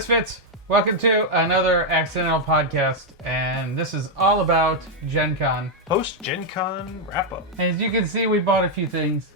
Misfits, welcome to another accidental podcast, and this is all about Gen Con. Post Gen Con wrap up. And as you can see, we bought a few things.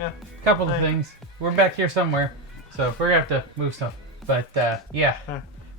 Yeah. A couple of things. We're back here somewhere, so we're going to have to move stuff. But,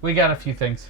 we got a few things.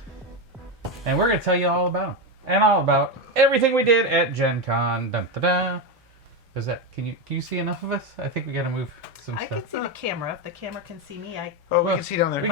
And we're going to tell you all about them. And all about everything we did at Gen Con. Dun, da, da. Is that, can you see enough of us? I think we got to move some I stuff. can see the camera. If the camera can see me, we can see down there. We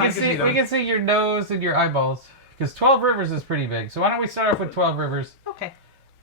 can see your nose and your eyeballs. Because 12 Rivers is pretty big. So why don't we start off with 12 Rivers? Okay.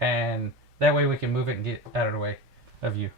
And that way we can move it and get it out of the way of you.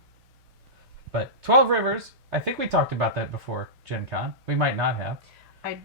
But 12 Rivers, I think we talked about that before Gen Con. We might not have. I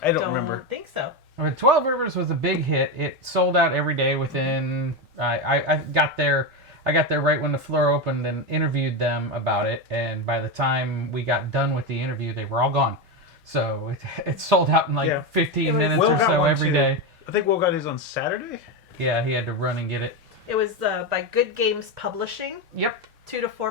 don't remember. Think so. I mean, 12 Rivers was a big hit. It sold out every day within... I got there right when the floor opened and interviewed them about it. And by the time we got done with the interview, they were all gone. So it sold out in 15 minutes Will or so every day. I think Will got his on Saturday. Yeah, he had to run and get it. It was by Good Games Publishing. Yep. 2 to 4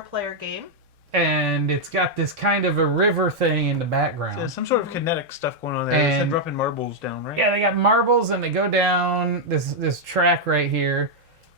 player game. And it's got this kind of a river thing in the background. So some sort of kinetic stuff going on there. They said dropping marbles down, right? Yeah, they got marbles and they go down this track right here.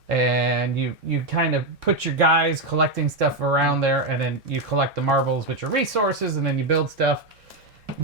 And you kind of put your guys collecting stuff around there, and then you collect the marbles, which are resources, and then you build stuff.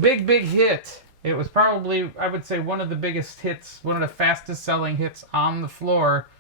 Big hit. It was probably, I would say, one of the biggest hits, one of the fastest selling hits on the floor,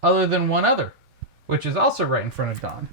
other than one other, which is also right in front of Dawn.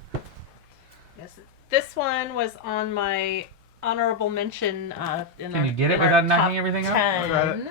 Yes, this one was on my honorable mention. Can you get it without knocking everything out? I got it.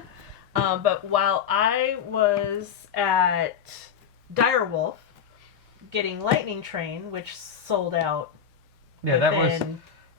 But while I was at Direwolf getting Lightning Train, which sold out. Yeah, that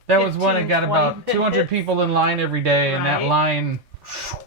was one that got about 200 minutes. people in line every day, and that line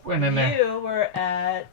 went in there. You were at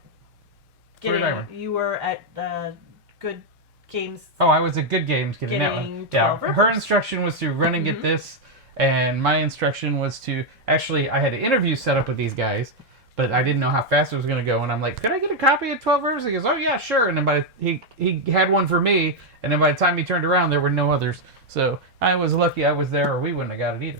Good Games. Oh, I was at Good Games getting that one. Yeah, her instruction was to run and get this, and my instruction was to actually, I had an interview set up with these guys, but I didn't know how fast it was going to go, and I'm like, could I get a copy of 12 Rivers? He goes, oh yeah, sure. And then he had one for me, and then by the time he turned around, there were no others. So I was lucky I was there, or we wouldn't have got it either.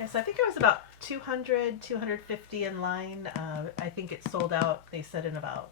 Yes, I think it was about 250 in line. I think it sold out, they said, in about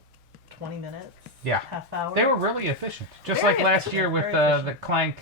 20 minutes. Yeah. Half hour. They were really efficient. Just Very like last efficient, year with very efficient. the Clank,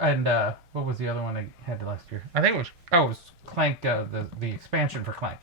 and what was the other one they had last year? I think it was Clank, the expansion for Clank.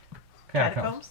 Catacombs.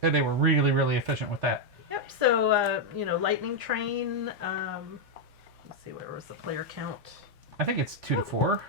They were really, really efficient with that. Yep, so, Lightning Train, let's see, where was the player count? I think it's 2 to 4.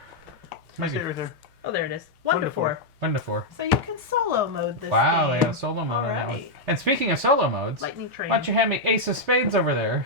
I see it right there. Oh, there it is. 1 to 4. 1 to 4. So you can solo mode this Wow, game. they have a solo mode on that one. Alright. And speaking of solo modes, Lightning Train. why don't you hand me Ace of Spades over there?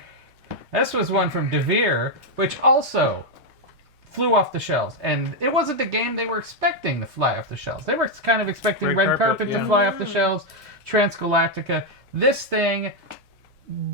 This was one from DeVere, which also flew off the shelves. And it wasn't the game they were expecting to fly off the shelves. They were kind of expecting Red Carpet to fly off the shelves, Transgalactica. This thing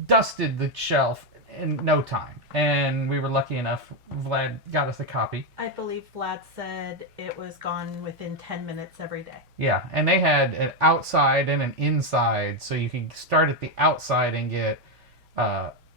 dusted the shelf in no time. And we were lucky enough, Vlad got us a copy. I believe Vlad said it was gone within 10 minutes every day. Yeah, and they had an outside and an inside, so you could start at the outside and get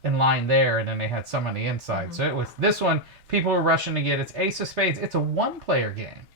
in line there, and then they had some on the inside. So it was this one, people were rushing to get. It's Ace of Spades. It's a one-player game.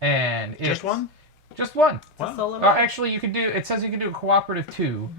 And it's... Just one? Just one. It's a solo mode. Actually, it says you can do a cooperative too.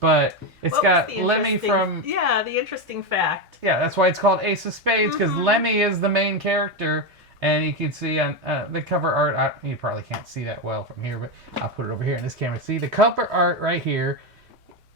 But it's got Lemmy from... Yeah, the interesting fact. Yeah, that's why it's called Ace of Spades, because Lemmy is the main character. And you can see on the cover art... you probably can't see that well from here, but I'll put it over here in this camera. See, the cover art right here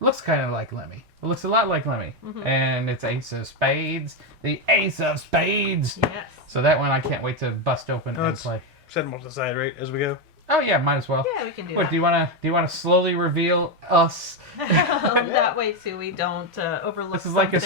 looks kind of like Lemmy. It looks a lot like Lemmy. And it's Ace of Spades. The Ace of Spades! Yes. So that one I can't wait to bust open and play. Set them off the side, right, as we go? Oh yeah, might as well. Yeah, we can do What, that. do you wanna slowly reveal us? That way, too, we don't overlook This is like a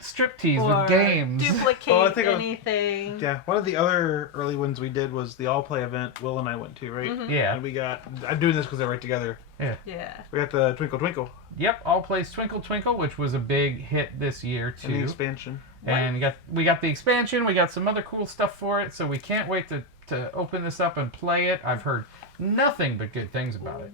strip tease with games. Duplicate anything. Yeah, one of the other early ones we did was the all-play event Will and I went to, right? Yeah. And I'm doing this because they're right together. Yeah. We got the Twinkle Twinkle. Yep, all plays Twinkle Twinkle, which was a big hit this year too. And the expansion. And we got the expansion. We got some other cool stuff for it. So we can't wait to open this up and play it. I've heard nothing but good things about it.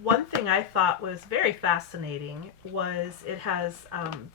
One thing I thought was very fascinating was it has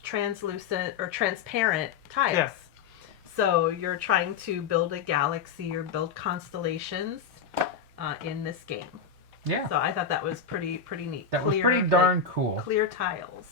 translucent or transparent tiles. Yeah. So you're trying to build a galaxy or build constellations in this game. Yeah. So I thought that was pretty neat. That was pretty darn cool. Clear tiles.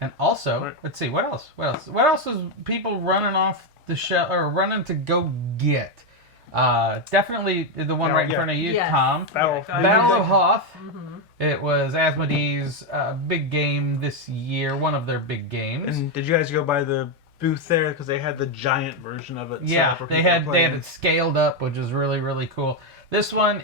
And also, let's see, what else? What else is people running off the shelf or running to go get? Definitely the one right in front of you, Yes. Tom. Battle of Hoth. Mm-hmm. It was Asmodee's big game this year, one of their big games. And did you guys go by the booth there because they had the giant version of it? Yeah, set up they where had people were playing? it scaled up, which is really cool. This one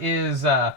is kind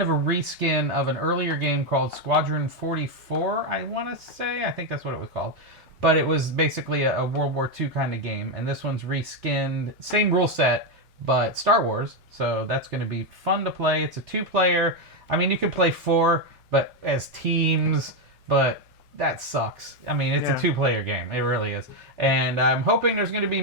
of a reskin of an earlier game called Squadron 44. I want to say, I think that's what it was called, but it was basically a World War II kind of game. And this one's reskinned, same rule set, but Star Wars. So that's going to be fun to play. It's a 2-player. I mean, you can play 4, but as teams, but that sucks. I mean, it's a 2-player game. It really is. And I'm hoping there's going to be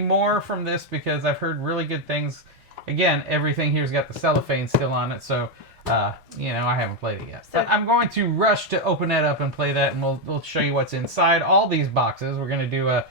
more from this because I've heard really good things. Again, everything here's got the cellophane still on it, so, I haven't played it yet. But I'm going to rush to open that up and play that, and we'll show you what's inside all these boxes. We're going to do a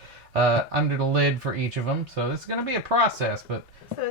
under the lid for each of them, so this is going to be a process, but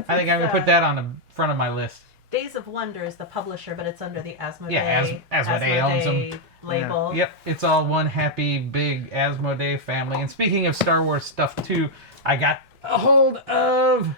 I think I'm going to put that on the front of my list. Days of Wonder is the publisher, but it's under the Asmodee, Asmodee owns them. label. Yep, it's all one happy, big Asmodee family. And speaking of Star Wars stuff, too, I got a hold of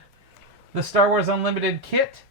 the Star Wars Unlimited kit.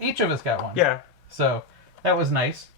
Each of us got one. Yeah. So, that was nice.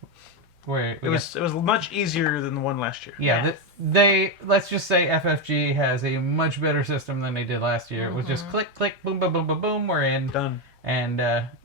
It was much easier than the one last year. Yeah, Yes. let's just say FFG has a much better system than they did last year. It was just click, click, boom, boom, boom, boom, boom, we're in. Done. And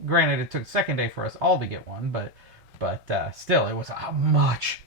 granted, it took the second day for us all to get one, but still, it was a much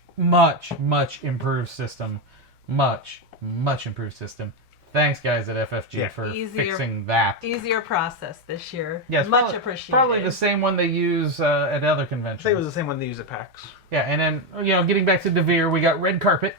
improved system. Much improved system. Thanks, guys at FFG, for fixing that. Easier process this year. Yes, much appreciated. Probably the same one they use at other I conventions. think it was the same one they use at PAX. Yeah, and then, getting back to Devere, we got Red Carpet,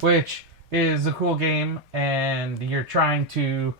which is a cool game, and you're trying to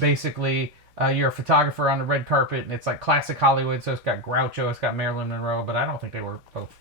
basically, you're a photographer on the red carpet, and it's like classic Hollywood, so it's got Groucho, it's got Marilyn Monroe, but I don't think they were both,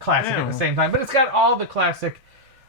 classic at the same time. But it's got all the classic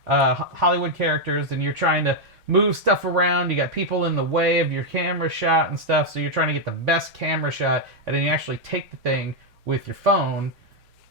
Hollywood characters, and you're trying to move stuff around. You got people in the way of your camera shot and stuff, so you're trying to get the best camera shot, and then you actually take the thing with your phone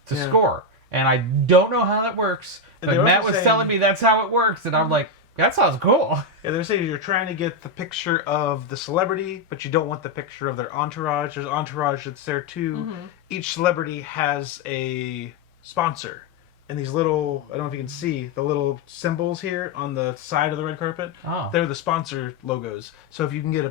to score. And I don't know how that works, but Matt was telling me that's how it works, and I'm like, that sounds cool. Yeah, they're saying you're trying to get the picture of the celebrity, but you don't want the picture of their entourage. There's entourage that's there too. Each celebrity has a sponsor. And these little, I don't know if you can see, the little symbols here on the side of the red carpet, they're the sponsor logos. So if you can get a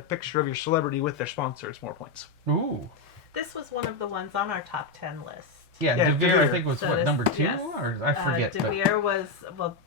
picture of your celebrity with their sponsor, it's more points. Ooh. This was one of the ones on our top 10 list. Yeah, Devere, I think, was, So number 2? yes. Or I forget. Devere was,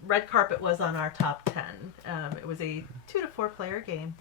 Red Carpet was on our top 10. It was a 2 to 4 player game.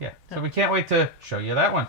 Yeah, so we can't wait to show you that one.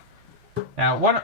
Now,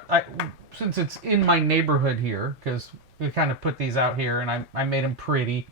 since it's in my neighborhood here, because we kind of put these out here, and I made them pretty,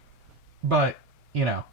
but, no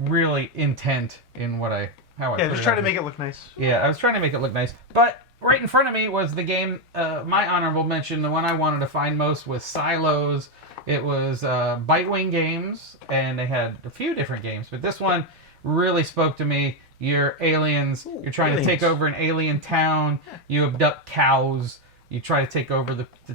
really intent in how I put it just trying to out make here. it look nice. Yeah, I was trying to make it look nice. But right in front of me was the game, my honorable mention, the one I wanted to find most was Silos. It was Bitewing Games, and they had a few different games, but this one really spoke to me. You're aliens. You're trying to take over an alien town. You abduct cows. You try to take over the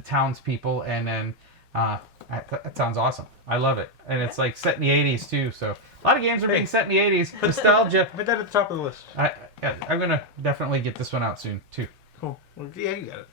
townspeople, and then that sounds awesome. I love it. And it's like set in the 80s, too, so a lot of games are being set in the 80s. Nostalgia. Put that at the top of the list. I'm going to definitely get this one out soon, too. Cool. Well, yeah, you got it.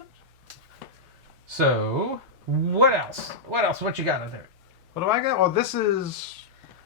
So, what else? What you got in there? What do I got? Well, this is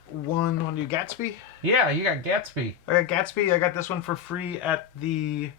one you Gatsby. Yeah, you got Gatsby. I got Gatsby. I got this one for free at the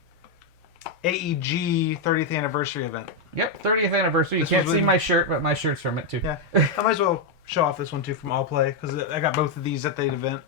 AEG 30th anniversary event. Yep, 30th anniversary. You can't see my shirt, but my shirt's from it, too. Yeah. I might as well show off this one, too, from All Play, because I got both of these at the event.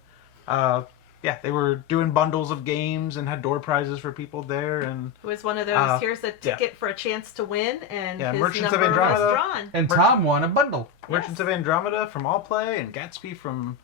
They were doing bundles of games and had door prizes for people there. And It was one of those, here's a ticket for a chance to win, and his Merchants of number was Andromeda. drawn. And Tom won a bundle. Merchants of Andromeda from All Play, and Gatsby from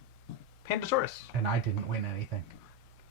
Pandasaurus. And I didn't win anything.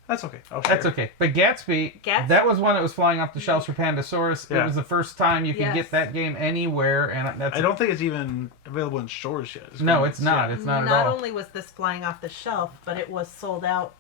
That's okay. I'll share. That's okay. But Gatsby, that was one that was flying off the shelves for Pandasaurus. Yeah. It was the first time you could get that game anywhere, and I don't think it's even available in stores yet. No, it's not. It's not at all. Not only was this flying off the shelf, but it was sold out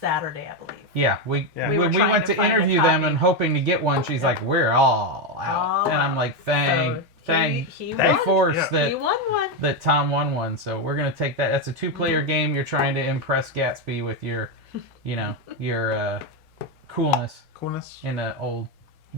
Saturday, I believe. Yeah, we We were when we trying went to to find a interview them copy. and hoping to get one, she's like, "We're all out," All and I'm out. like, So "Thank he thank won. force Yeah. that He won one. that Tom won one." So we're gonna take that. That's a 2-player game. You're trying to impress Gatsby with your, your coolness Coolness. in the old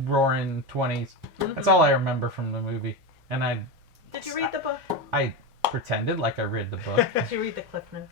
roaring 20s. That's all I remember from the movie, and Did you read the book? I pretended like I read the book. Did you read the Cliff Notes?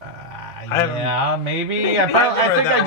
haven't- Yeah, maybe. Maybe. I read think that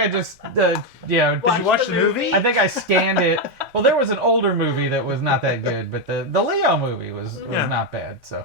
I just, Did you watch the movie? I think I scanned it. Well, there was an older movie that was not that good, but the Leo movie was Yeah. not bad. So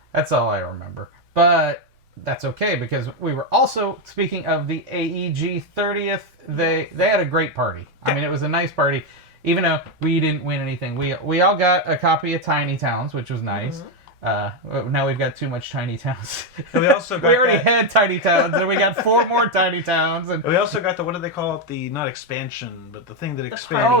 that's all I remember. But that's okay because we were also speaking of the AEG 30th. They had a great party. I mean, it was a nice party, even though we didn't win anything. We all got a copy of Tiny Towns, which was nice. Now we've got too much Tiny Towns. And we also got We already that- had Tiny Towns, and we got 4 more Tiny Towns. And We also got the, what do they call it? The, not expansion, but the thing that expands. oh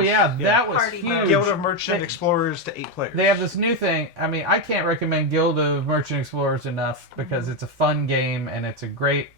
yeah, that was Party huge. mode. Guild of Merchant They- Explorers to 8 players. They have this new thing. I mean, I can't recommend Guild of Merchant Explorers enough because it's a fun game and it's a great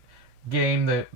game that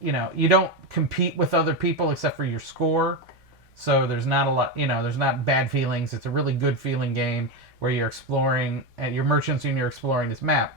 you don't compete with other people except for your score. So there's not a lot, there's not bad feelings. It's a really good feeling game where you're exploring and you're merchants and you're exploring this map.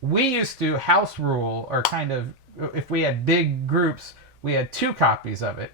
We used to house rule, or kind of, if we had big groups, we had 2 copies of it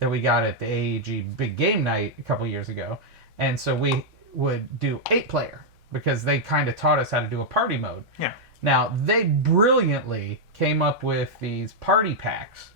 that we got at the AEG Big Game Night a couple years ago. And so we would do 8-player because they kind of taught us how to do a party mode. Yeah. Now, they brilliantly came up with these party packs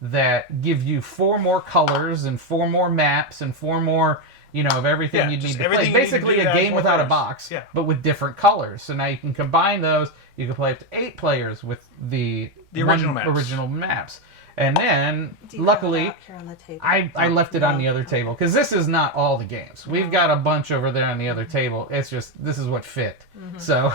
that give you 4 more colors and 4 more maps and 4 more, of everything Yeah, you'd need just to everything play. you need to Basically, do a to add game more without a players. box, Yeah. but with different colors. So now you can combine those. You can play up to 8 players with the original maps. original maps. And then, Do you have luckily, that here on the table? I left it on No. the other table because this is not all the games. We've got a bunch over there on the other table. It's just this is what fit. So,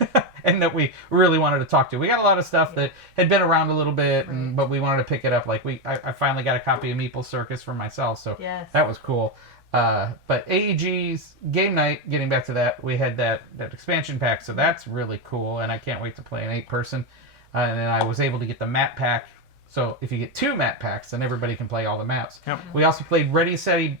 and that we really wanted to talk to. We got a lot of stuff that had been around a little bit, but we wanted to pick it up. Like I finally got a copy of Meeple Circus for myself, so Yes. that was cool. But AEG's game night, getting back to that, we had that expansion pack, so that's really cool, and I can't wait to play an 8-person. And then I was able to get the map pack. So if you get 2 map packs, then everybody can play all the maps. Yep. We also played Ready, Set,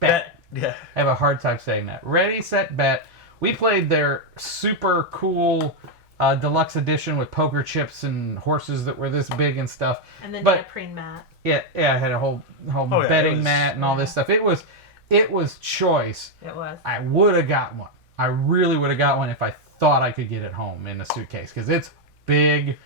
Bet. Yeah. I have a hard time saying that. Ready, Set, Bet. We played their super cool deluxe edition with poker chips and horses that were this big and stuff. And then But- neoprene mat. Yeah, I had a whole Oh, yeah, betting it was- mat and all this stuff. It was choice. It was. I would have got one. I really would have got one if I thought I could get it home in a suitcase because it's big.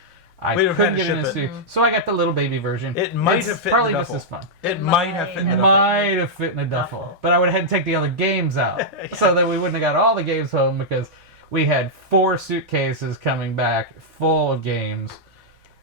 I We'd have couldn't had get to it in a ship suit, Mm-hmm. so I got the little baby version. It might It's have fit in probably the just duffel. as fun. It might have fit in the Might duffel. Might have fit in a duffel, Duffel. but I would have had to take the other games out, so that we wouldn't have got all the games home because we had 4 suitcases coming back full of games,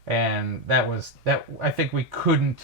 and that. I think we couldn't.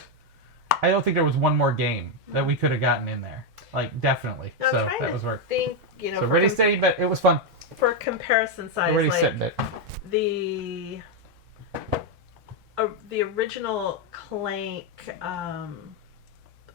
I don't think there was one more game that we could have gotten in there. Like definitely. Now, I'm So trying that to was work. think, So for, ready, steady, bet. It was fun. for comparison size, Ready, like set, bet. the original Clank,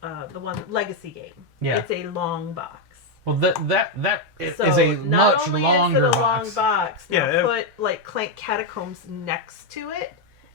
the one Legacy game. Yeah. It's a long box. Well, that is So a not much only longer is it a box. long box, now Yeah, it- put like Clank Catacombs next to it,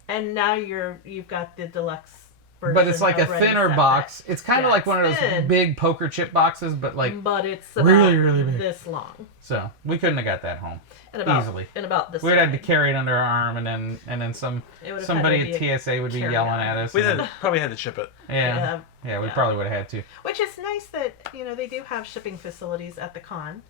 and now you've got the deluxe version. But it's like a of Ready, thinner Set, box. It's kind of Yeah, like one of it's those thin. big poker chip boxes, but like but it's about really, really big. this long So we couldn't have got that home and about easily. and about this. We'd had to wide. carry it under our arm, and then It would have somebody had to at be a TSA would be carry-on. yelling at us. We and probably had to ship it. yeah, we yeah. probably would have had to. Which is nice that they do have shipping facilities at the con.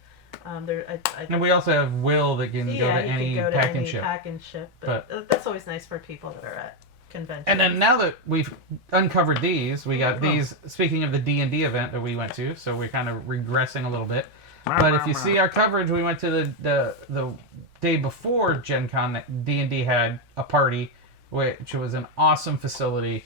And we also have Will that can go to you any can go to pack any and ship. pack and ship, but that's always nice for people that are at conventions. And then now that we've uncovered these, we got Oh. these. Speaking of the D&D event that we went to, so we're kind of regressing a little bit. But if you see our coverage, we went to the day before Gen Con. D&D had a party, which was an awesome facility.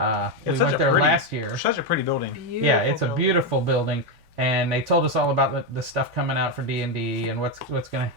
We It's went such there a pretty, last year. Such a pretty building. Beautiful Yeah, it's a building. beautiful building, and they told us all about the stuff coming out for D&D and what's gonna,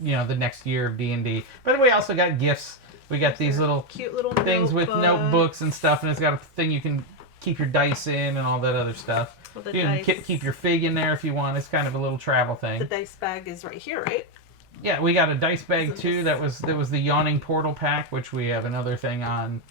the next year of D&D. But we also got gifts. We got these little cute little things with notebooks and stuff, and it's got a thing you can keep your dice in and all that other stuff. With the You can dice. keep your fig in there if you want. It's kind of a little travel The thing. dice bag is right here, right? Yeah, we got a dice bag Isn't too. this- That was the Yawning Portal pack, which we have another thing on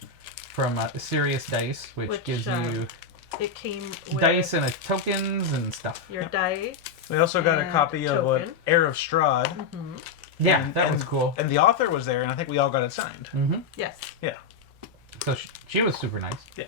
from Serious Dice, which gives you It came with dice and tokens and stuff. your dice. We also got a And copy of token. Heir of Strahd. Yeah, and, that and, was cool. And the author was there, and I think we all got it signed. Mm-hmm. Yes. Yeah. So she was super nice. Yeah.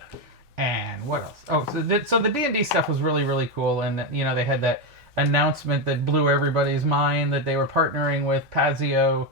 And what else? Oh, so the D&D stuff was really, really cool. And, you know, they had that announcement that blew everybody's mind that they were partnering with Pazio,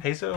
Peso?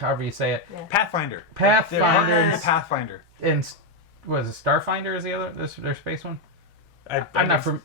however you say it. Yeah. Pathfinder. Pathfinder. They're partnering with Pathfinder. And was it Starfinder is the other, their space one? I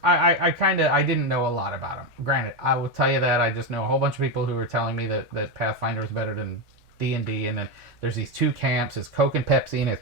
I didn't know a lot about them. Granted, I will tell you that I just know a whole bunch of people who were telling me that Pathfinder is better than D&D, and then there's these two camps, it's Coke and Pepsi, and it's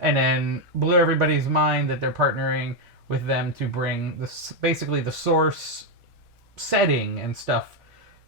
and then blew everybody's mind that they're partnering with them to bring basically the source setting and stuff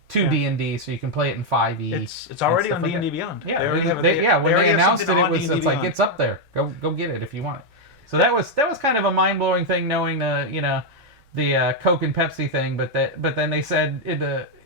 to D&D, so you can play it in 5e. It's already on like D&D that. Beyond. Yeah, They already have it. when they announced it, something it on was D&D it's like Beyond. it's up there. Go get it if you want it. So that was kind of a mind blowing thing, knowing the Coke and Pepsi thing. But then they said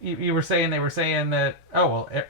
you were saying they were saying that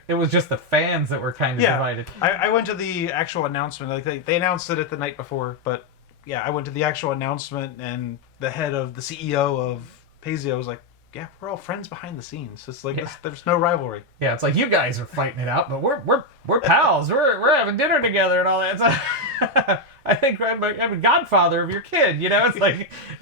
it was just the fans that were kind of divided. I went to the actual announcement. Like they announced it at the night before, but yeah, I went to the actual announcement, and the head of the CEO of Pazio was like, "Yeah, we're all friends behind the scenes. It's like there's no rivalry." Yeah, it's like you guys are fighting it out, but we're pals. We're having dinner together and all that. It's like, I think I'm a godfather of your kid. You know,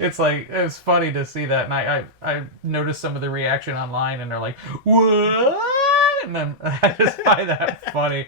it's funny to see that, and I noticed some of the reaction online, and they're like, "What?" And then I just find that funny.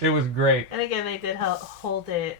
It was great. And again, they did hold it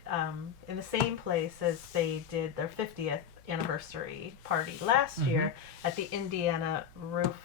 in the same place as they did their 50th anniversary party last year at the Indiana Roof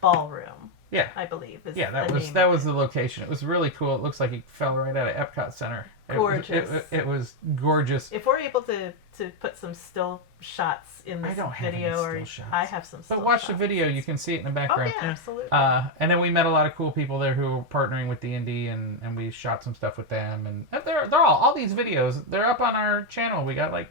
Ballroom. Yeah, I believe. That was the location. It was really cool. It looks like it fell right out of Epcot Center. Gorgeous. It was gorgeous. If we're able to put some still shots in this I don't have video, any or still shots. I have some. Still But watch shots. the video. You can see it in the Oh background. yeah, absolutely. And then we met a lot of cool people there who were partnering with D&D, and we shot some stuff with them. And they're all these videos. They're up on our channel. We got like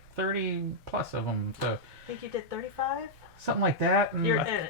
30 plus of them. So I think you did 35. something like that. And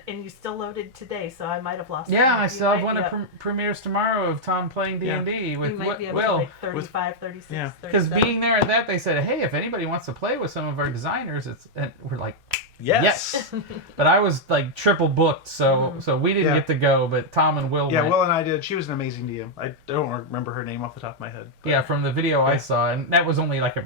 And you still loaded today, so I might have lost. yeah, count. I You still have might one be that up- premieres tomorrow of Tom playing D&D You with might be able to Will. like 35, 36, Yeah. 'Cause 37. being there at that, they said, "Hey, if anybody wants to play with some of our designers," and we're like, Yes. But I was like triple booked, so we didn't Yeah. get to go. But Tom and Will Yeah, went. Will and I did. She was an amazing DM. I don't remember her name off the top of my head. But Yeah, from the video I saw, and that was only like a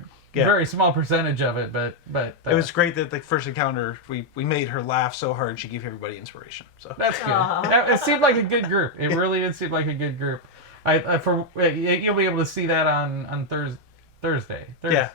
very small percentage of it. But it was great that the first encounter we made her laugh so hard she gave everybody inspiration. So that's good. Aw. It seemed like a good group. It really did seem like a good group. You'll be able to see that on Thursday. Yeah.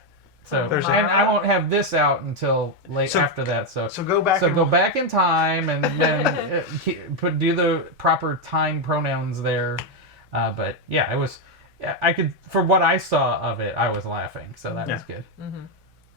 So Thursday. and I won't have this out until late after that. So go back. So and, go back in time and then do the proper time pronouns there. But yeah, it was. I could, for what I saw of it, I was laughing. So that was good. Mm-hmm.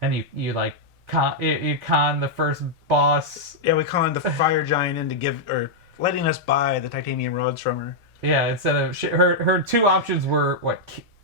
And you like con the first boss. Yeah, we conned the fire giant into letting us buy the titanium rods from her. Yeah, instead of her two options were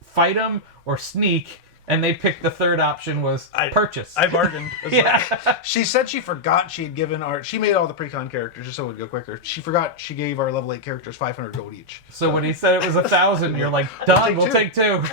fight him or sneak. And they picked the third option was purchase. I bargained. Yeah. She said she forgot she had given she made all the pre-con characters just so it would go quicker. She forgot she gave our level 8 characters 500 gold each. So when he said it was 1,000, you're like, done, we'll take two.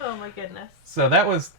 Oh my goodness. So that was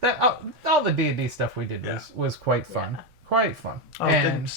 all the D&D stuff we did was quite fun. Yeah. Quite fun. If we're going to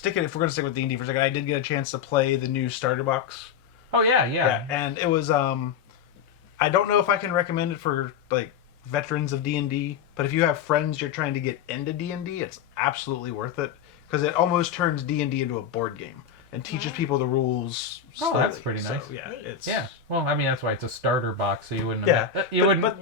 stick with D&D for a second, I did get a chance to play the new starter box. Oh yeah. And it was I don't know if I can recommend it for like veterans of D&D, but if you have friends you're trying to get into D&D, it's absolutely worth it because it almost turns D&D into a board game and teaches people the rules slowly. Oh, that's pretty nice. So, yeah, it's Well, I mean that's why it's a starter box, so you wouldn't. But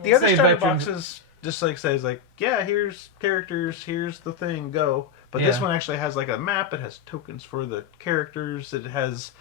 the other say starter veterans- boxes just like says like, yeah, here's characters, here's the thing, go. But this one actually has like a map. It has tokens for the characters. It has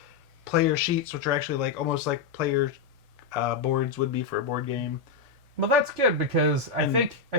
player sheets, which are actually like almost like player boards would be for a board game. Well, that's good because I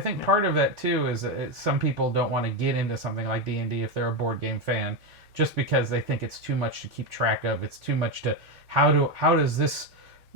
think part of that too is that some people don't want to get into something like D&D if they're a board game fan, just because they think it's too much to keep track of. It's too much to how does this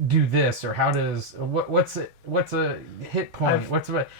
do this, or how does what's a hit point?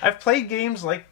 I've played games like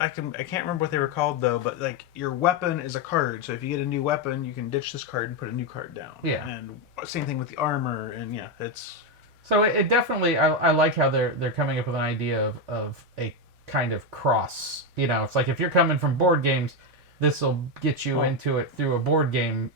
I can't remember what they were called though, but like your weapon is a card. So if you get a new weapon, you can ditch this card and put a new card down. Yeah. And same thing with the armor, and yeah, it's. So it definitely, I like how they're coming up with an idea of a kind of cross. You know, it's like if you're coming from board games, this will get you into it through a board game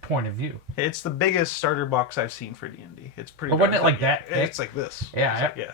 point of view. It's the biggest starter box I've seen for D&D. It's pretty. But wasn't it like that? It's like this. Yeah, Yeah.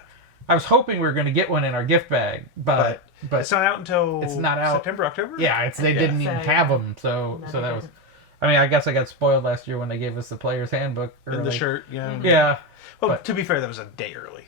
I was hoping we were going to get one in our gift bag, but it's not out until it's not out. September, October. Yeah, they didn't even have them, so that was. I mean, I guess I got spoiled last year when they gave us the player's handbook early. And the shirt, yeah. Yeah. Well, to be fair, that was a day early.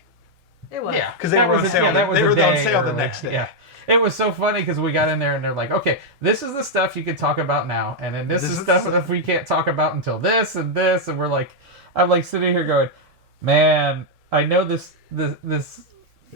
It was. Yeah, because they were on sale. They were on sale the next day. Yeah. It was so funny because we got in there and they're like, okay, this is the stuff you can talk about now, and then this is stuff that we can't talk about until this, and we're like, I'm like sitting here going, man, I know this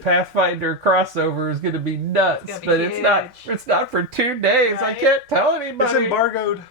Pathfinder crossover is going to be nuts, but it's not for 2 days. Right? I can't tell anybody. It's embargoed.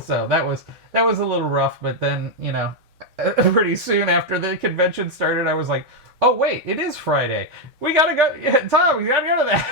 So that was a little rough, but then, you know, pretty soon after the convention started, I was like, oh wait, it is Friday. We gotta go, Tom. We gotta go to that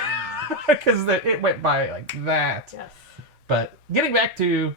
because it went by like that. Yes. But getting back to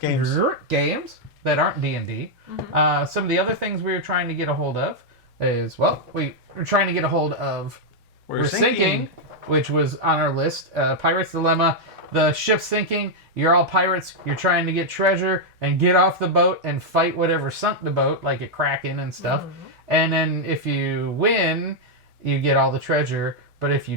games that aren't D&D, some of the other things we were trying to get a hold of is we were trying to get a hold of. We're sinking, which was on our list. Pirate's Dilemma. The ship's sinking. You're all pirates. You're trying to get treasure and get off the boat and fight whatever sunk the boat, like a kraken and stuff. And then if you win, you get all the treasure. But if you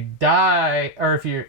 die, or if you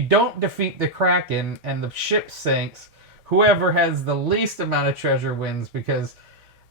don't defeat the kraken and the ship sinks, whoever has the least amount of treasure wins because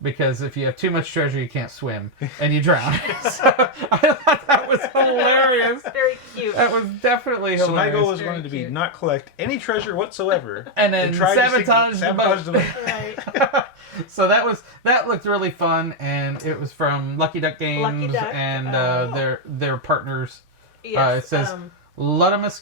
if you have too much treasure, you can't swim and you drown. So I thought that was hilarious. Very cute. That was definitely hilarious. So my goal is going to be not collect any treasure whatsoever, and then sabotage the boat. Right. So that looked really fun, and it was from Lucky Duck Games and their partners. Yes, it says Ludimus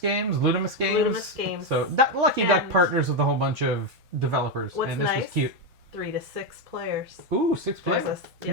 Games. So Lucky Duck partners with a whole bunch of developers, and this was cute. 3 to 6 players. Ooh, 6 players. Nice. 3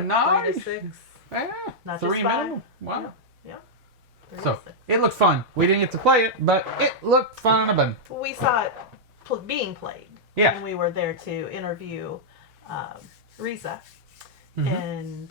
to 6. Yeah. Not 3 just 5. minimum. Wow. Yeah. So it looked fun. We didn't get to play it, but it looked fun. We saw it being played. Yeah. And we were there to interview Riza, and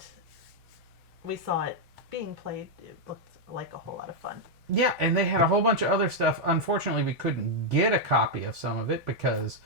we saw it being played. It looked like a whole lot of fun. Yeah, and they had a whole bunch of other stuff. Unfortunately, we couldn't get a copy of some of it because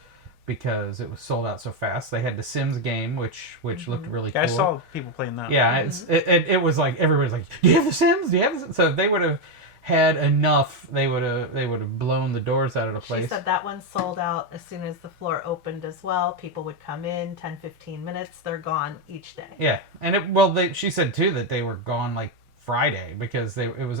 it was sold out so fast. They had the Sims game, which looked really cool. I saw people playing that. Yeah, it was like everybody's like, "Do you have the Sims? Do you have the Sims?" So if they would have had enough, they would have blown the doors out of the place. She said that one sold out as soon as the floor opened as well. People would come in 10-15 minutes. They're gone each day. Yeah, and she said too that they were gone like Friday because it was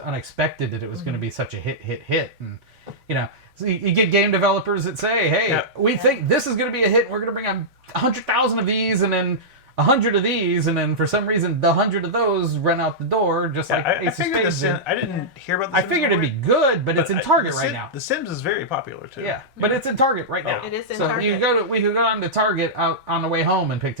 unexpected that it was going to be such a hit, and you know. So you get game developers that say, "Hey, we think this is going to be a hit. And we're going to bring on 100,000 of these, and then 100 of these, and then for some reason the 100 of those run out the door, just like Ace of Spades." I didn't hear about. I figured it'd be good, but it's in Target right now. The Sims is very popular too. Yeah, but it's in Target right now. It is in Target. So we could go down to Target out on the way home and picked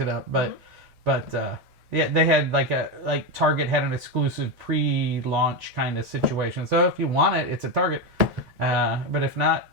it up, but yeah, they had like Target had an exclusive pre-launch kind of situation. So if you want it, it's at Target. But if not,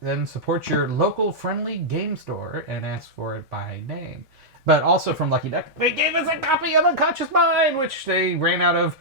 then support your local friendly game store and ask for it by name. But also from Lucky Duck, they gave us a copy of Unconscious Mind, which they ran out of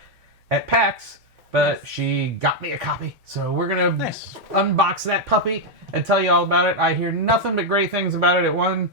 at PAX. But she got me a copy, so we're gonna unbox that puppy and tell you all about it. I hear nothing but great things about it. It won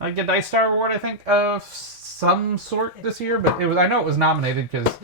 a Dice Star Award, I think, of some sort this year. But I know it was nominated because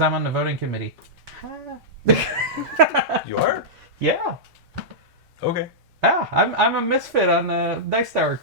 I'm on the voting committee. You are? Yeah. Okay. Yeah, I'm a misfit on the Dice Tower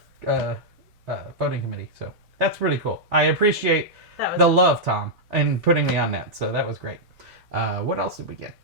voting committee, so that's pretty cool. I appreciate the love, Tom, and putting me on that. So that was great. What else did we get?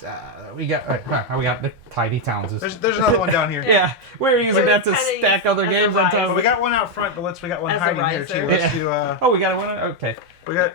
We got the Tidy Towns. There's another one down here. Yeah, we're using that to stack other games on top. Well, we got one out front, but we got one hiding here too. Let's do. Oh, we got one. Okay. We got.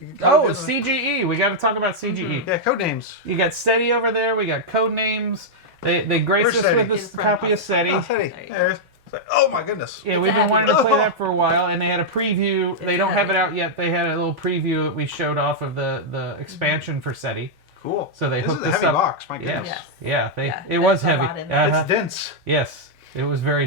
It's CGE. We got to talk about CGE. Yeah, Codenames. You got SETI over there. We got Codenames. They graced us with this copy of SETI. Oh, SETI. It's like, oh my goodness. Yeah, It's we've a been heavy wanting to one. play that for a while, and they had a preview. They don't have it heavy. out yet. They had a little preview that we showed off of the expansion for SETI. Cool. So they this hooked is a us heavy up. box. My Yeah, goodness. Yes. yeah. Yeah, It was there's a heavy. lot in there. It's dense. Yes, it was very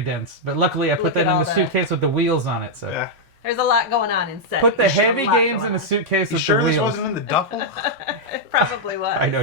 dense. But luckily, I put Look that at in all the the- suitcase with the wheels on it. So Yeah. There's a lot going on in set. put the heavy games in the suitcase You with sure the this wheels. wasn't in the duffel? It probably was. I know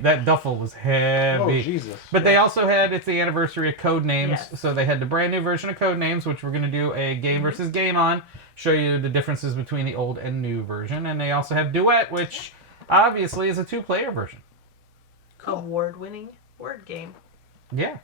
that duffel was heavy. Oh, Jesus. But they also had, it's the anniversary of Code Names, Yes. so they had the brand new version of Code Names, which we're going to do a game versus game on, show you the differences between the old and new version. And they also have Duet, which obviously is a 2-player version. Award-winning word game. Yeah.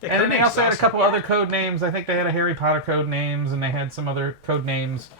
Yeah, And then they Codenames also is had a awesome. couple other Code Names. I think they had a Harry Potter Code Names, and they had some other Code Names.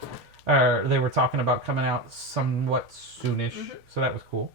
They were talking about coming out somewhat soonish, so that was cool.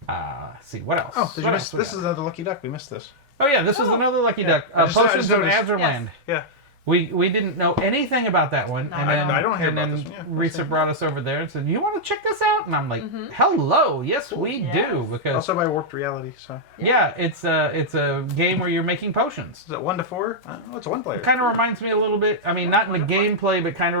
Let's see, what else? Oh, did you What miss? else we This got? is another lucky duck. We missed this. Oh yeah, this was another Lucky Yeah. Duck. I just Potions of noticed. Azurland. Yeah. We didn't know anything about that one, No, and I then don't hear and about then this one. Yeah, Risa that's brought us over there and said, "You want to check this out?" And I'm like, "Hello, yes, we Yes. do." Because Also by Warped Reality. So yeah, it's a game where you're making potions. is it 1 to 4? Oh, it's a 1 player. It kind of reminds me a little bit. I mean, not in the gameplay, but kind of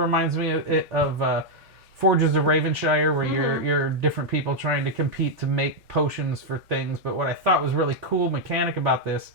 reminds me of Forges of Ravenshire, where you're different people trying to compete to make potions for things. But what I thought was really cool mechanic about this,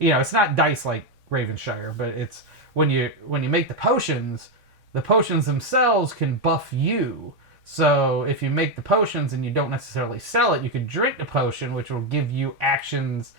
it's not dice like Ravenshire, but it's when you make the potions themselves can buff you. So if you make the potions and you don't necessarily sell it, you can drink the potion, which will give you actions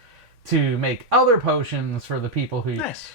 to make other potions for the people who. Nice.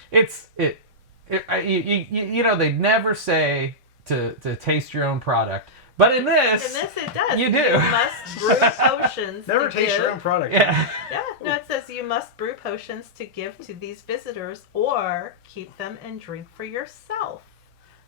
They'd never say to taste your own product, but in this, it does. you do. You must brew potions. Never to taste give. your own product. yeah, Yeah, no, it says you must brew potions to give to these visitors or keep them and drink for yourself.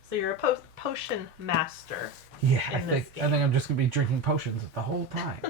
So you're a potion master. yeah. In I this think game. I'm just gonna be drinking potions the whole time.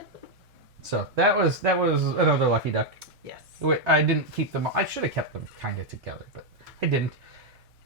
So that was another lucky duck. Yes. I didn't keep them. I should have kept them kind of together, but I didn't.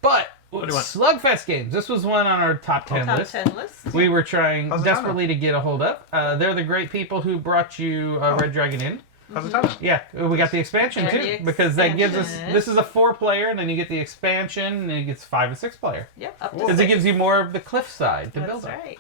But do you want? Slugfest games. This was one on our top 10 Top list. 10 list. We were trying Positano. desperately to get a hold of. They're the great people who brought you Red Dragon Inn. How's it done? Yeah, we got the expansion And too, the because that gives us. expansion. This is a 4-player, and then you get the expansion, and it gets 5 and 6-player. Yep, up to Cool. Because it 6. gives you more of the cliffside to That's build on. right.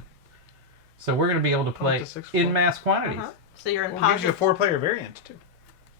So we're going to be able to play to 6 in mass quantities. Uh-huh. So you're in Well, it gives you a positive. 4-player variant too.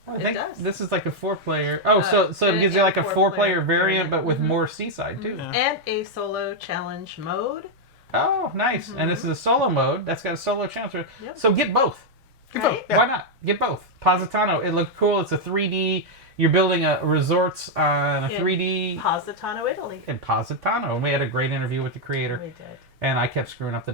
I It think does. this is like a 4-player. Oh, so it and gives you like a 4-player 4-player variant, but with Mhm. more seaside too. Yeah. And a solo challenge mode. Oh, nice! And this is a solo mode. That's got a solo challenge. Yep. So get both. Get Right? both. Yeah. Why not? Get both. Positano. It looked cool. It's a 3D. You're building a resorts on a In 3D Positano, Italy. in Positano. And we had a great interview with the creator, We did. and I kept screwing up the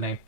name.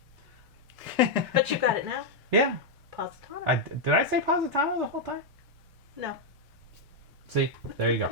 But you got it now. Yeah. Positano. Did I say Positano the whole time? No. See, there you go.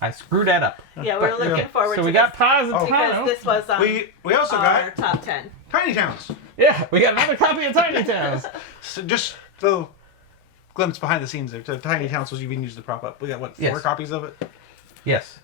I screwed that up. Yeah, we're looking forward So to we got this Positano. because this was on We also our got top 10. Tiny Towns. Yeah, we got another copy of Tiny Towns. So just the glimpse behind the scenes there. So Tiny Towns was even used to prop up. We got what 4 Yes. copies of it. Yes.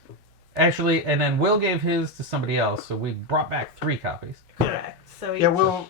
Actually, and then Will gave his to somebody else, so we brought back 3 copies. Correct. So Yeah, Will's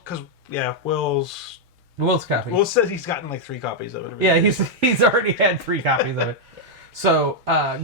copy. Will says he's gotten like 3 copies of it. Yeah, he's already had 3 copies of it. So,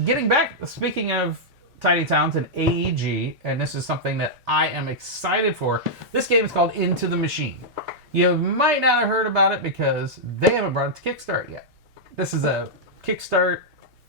getting back, speaking of Tiny Towns and AEG, and this is something that I am excited for. This game is called Into the Machine. You might not have heard about it because they haven't brought it to Kickstarter yet. This is a Kickstart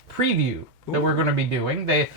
preview that we're going to be doing. They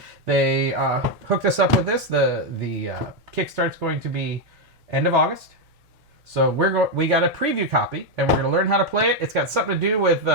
hooked us up with this. The Kickstart's going to be end of August. So we got a preview copy, and we're going to learn how to play it. It's got something to do with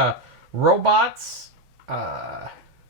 robots.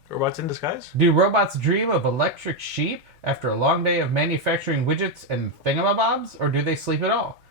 Robots in Disguise. Do robots dream of electric sheep after a long day of manufacturing widgets and thingamabobs, or do they sleep at all?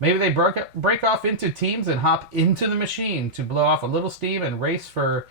Maybe they break off into teams and hop into the machine to blow off a little steam and race for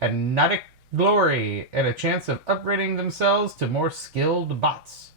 anodic glory and a chance of upgrading themselves to more skilled bots.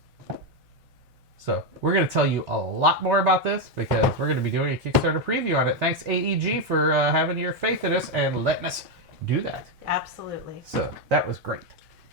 So, we're going to tell you a lot more about this because we're going to be doing a Kickstarter preview on it. Thanks, AEG, for having your faith in us and letting us do that. Absolutely. So, that was great.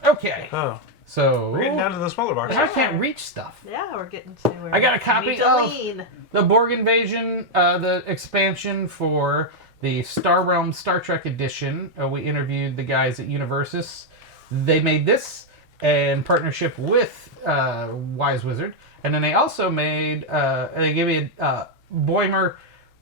Okay. Oh, So, we're getting down to the smaller box. I can't reach stuff. Yeah, we're getting to where I got a we copy need to of- lean. The Borg Invasion, the expansion for the Star Realm Star Trek edition. We interviewed the guys at Universus. They made this. in partnership with Wise Wizard. And then they also made, they gave me a Boimer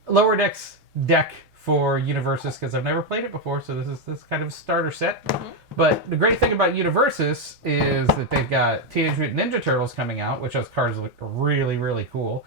Lower Decks deck for Universus, because I've never played it before, so this is this kind of a starter set. But the great thing about Universus is that they've got Teenage Mutant Ninja Turtles coming out, which those cards look really, really cool.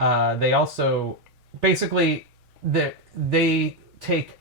They also, basically, they take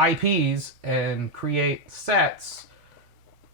IPs and create sets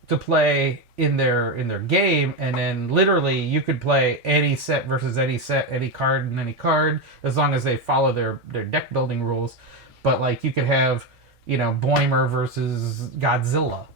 to play in their game, and then literally you could play any set versus any set, any card and any card, as long as they follow their deck building rules. But like you could have, Boimer versus Godzilla,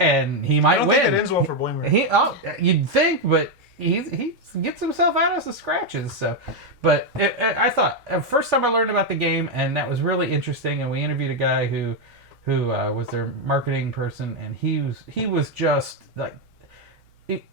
and he might win. I don't think it ends well for Boimer. You'd think, but he gets himself out of some scratches. So, but I thought first time I learned about the game, and that was really interesting. And we interviewed a guy who was their marketing person, and he was just like,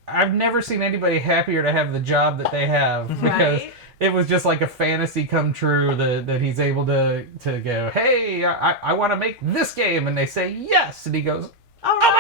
I've never seen anybody happier to have the job that they have, because it was just like a fantasy come true that he's able to go, hey, I want to make this game, and they say yes, and he goes, All right.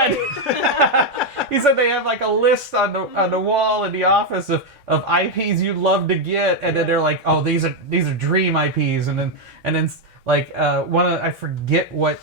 oh my God! He said they have like a list on the wall in the office of IPs you'd love to get, and then they're like, oh, these are dream IPs, and then like I forget what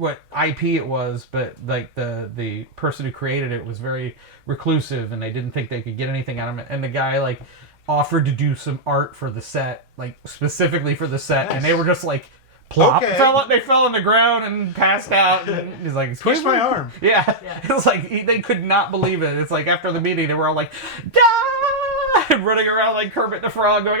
IP it was, but like the person who created it was very reclusive, and they didn't think they could get anything out of it, and the guy like offered to do some art for the set, like specifically for the set, and they were just like plop. Okay. They fell on the ground and passed out, and he's like, Push my arm. Yeah. It was like they could not believe it. It's like after the meeting they were all like, "Ah!" and running around like Kermit the Frog going,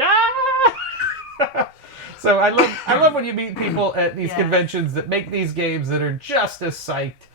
"Ah!" So I love when you meet people at these conventions that make these games that are just as psyched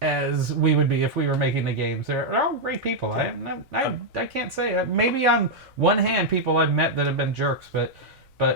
as we would be if we were making the games. They're all great people. I can't say. Maybe on one hand, people I've met that have been jerks, but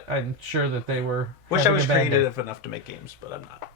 I'm sure that they were. Wish I was creative enough to make games, but I'm not.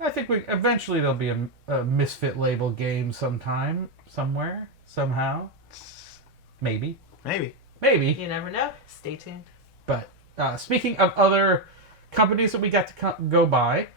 I think eventually there'll be a Misfit label game sometime, somewhere, somehow. Maybe. You never know. Stay tuned. But speaking of other companies that we got to go by,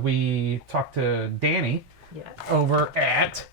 we talked to Danny over at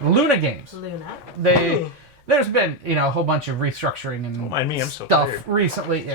Luna Games. There's been a whole bunch of restructuring and Don't mind me, I'm so stuff tired. recently.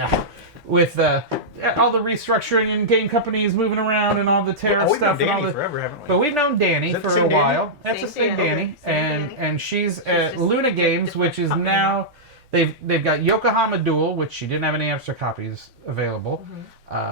With all the restructuring and game companies moving around and all the tariff We've stuff. known And all Danny the, forever, haven't we? But we've known Danny Is that the for a same Danny? while. That's the same Danny. And she's at Luna Games, which is now they've got Yokohama Duel, which she didn't have any extra copies available.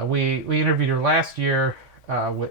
We interviewed her last year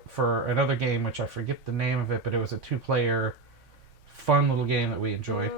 for another game, which I forget the name of it, but it was a 2-player fun little game that we enjoyed.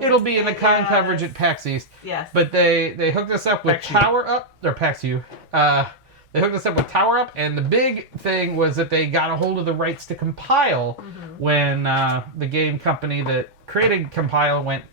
It'll be in the con coverage at PAX East. Yes. But they hooked us up with Tower Up, or PAX U. They hooked us up with Tower Up, and the big thing was that they got a hold of the rights to Compile when the game company that created Compile went.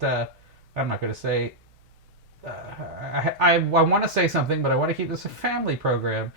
I'm not going to say. I want to say something, but I want to keep this a family program.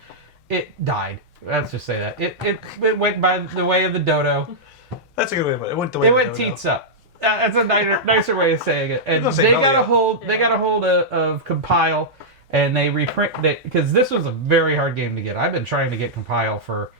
It died. Let's just say that it went by the way of the dodo. That's a good way to put it. It went the way of the dodo. Teats up. That's a nicer way of saying it. And they got a hold. They got a hold of Compile, and they reprint because this was a very hard game to get. I've been trying to get Compile for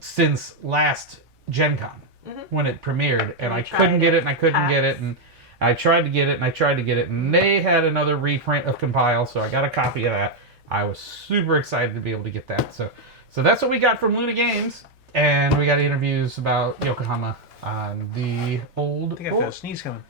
since last Gen Con when it premiered, and I couldn't get it, and I couldn't get it, and I tried to get it, and I tried to get it, and they had another reprint of Compile, so I got a copy of that. I was super excited to be able to get that. So that's what we got from Luna Games, and we got interviews about Yokohama. On the old. I think I felt a sneeze coming.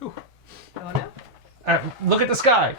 Oh no! Look at the sky.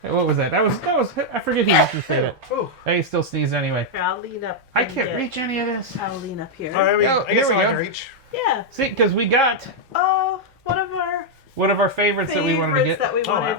What was that? That was. I forget who used to say that. Oh. He still sneezed anyway. Here, I'll lean up. I can't reach any of this. I'll lean up here. I guess I can reach. Yeah. See, because we got one of our favorites that we wanted to get.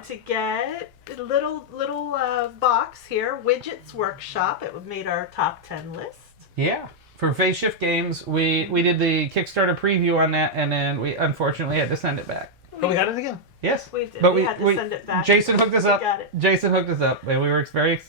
To get. A little box here. Widgets Workshop. It made our top 10 list. Yeah. For Phase Shift Games, we did the Kickstarter preview on that, and then we unfortunately had to send it back. But we got it again. Yes. We did. But we had to send it back. Jason hooked us up. We got it. Jason hooked us up, and we were very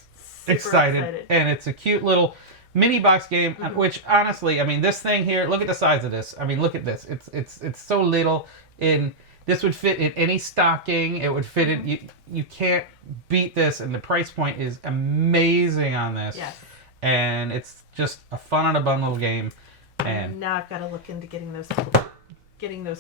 excited. And it's a cute little mini box game, which honestly, I mean, this thing here, look at the size of this. I mean, look at this. It's so little. This would fit in any stocking. It would fit in. You can't beat this, and the price point is amazing on this. Yes. and it's just a fun on a bundle game. And And now I've got to look into getting those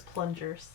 plungers,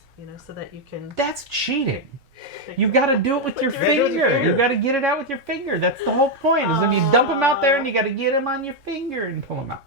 so that you can. that's cheating. pick You them got to up. do it with your You gotta do it with your finger. You finger. got to get it out with your finger. That's the whole point. Is when you dump them out there and you got to get them on your finger and pull them out.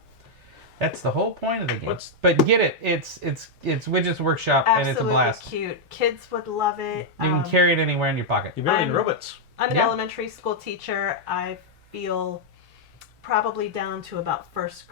That's the whole point of the game. But get it. It's Widgets Workshop and it's a Absolutely blast. cute. Kids would love it. You can carry it anywhere in your pocket. You're building I'm- robots. I'm an Yeah. elementary school teacher. I feel probably down to about first,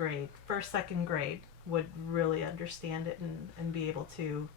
second grade would really understand it and be able to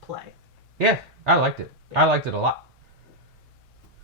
play. Yeah, I liked it. I liked it a lot.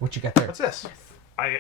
What you got there? What's this? Yes.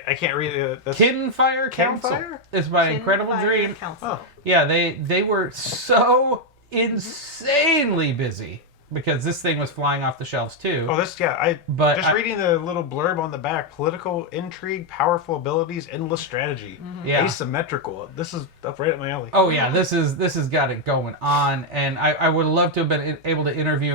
I can't read it. That's... Kinfire Council. Campfire? It's by Kin Incredible Fire Dream. Council. Oh. Yeah, they were so insanely busy because this thing was flying off the shelves too. Oh, this, yeah. But Just I- reading the little blurb on the back: political intrigue, powerful abilities, endless strategy, Yeah. asymmetrical. This is up right at my alley. Oh yeah, this has got it going on, and I would love to have been able to interview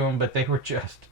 them, but they were just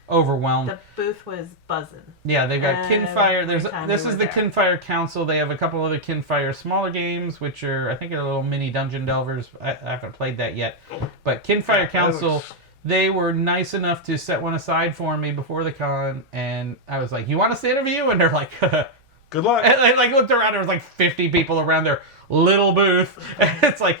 overwhelmed. The booth was buzzing. Yeah, they've got Kinfire. Every time This we is were the there. Kinfire Council. They have a couple other Kinfire smaller games, which are I think are little mini dungeon delvers. I haven't played that yet, but Kinfire Yeah, that Council. looks- They were nice enough to set one aside for me before the con, and I was like, "You want us to interview?" And they're like, Good luck. and I looked around. There was like 50 people around their little booth. And it's like,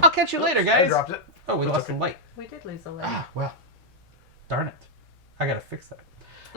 "I'll catch you later, I guys." dropped it. Oh, we That's lost okay. the light. We did lose a leg. Ah, well, darn it. I gotta fix that.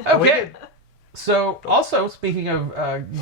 Oh, we Okay. did. So, also speaking of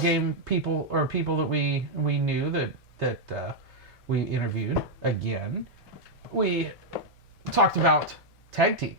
game people or people that we knew that we interviewed again, we talked about tag team,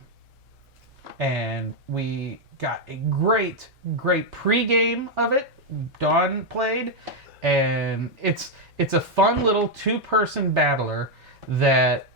and we got a great pregame of it. Dawn played, and it's a fun little 2-person battler that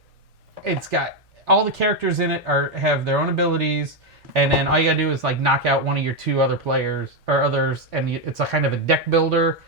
it's got all the characters in it have their own abilities, and then all you gotta do is like knock out one of your 2 other players or others, and it's a kind of a deck builder,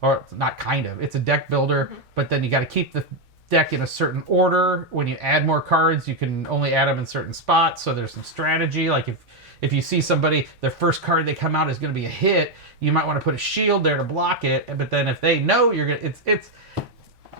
or not kind of, it's a deck builder, but then you got to keep the deck in a certain order. When you add more cards, you can only add them in certain spots, so there's some strategy. Like if you see somebody, their first card they come out is going to be a hit, you might want to put a shield there to block it, but then if they know you're gonna,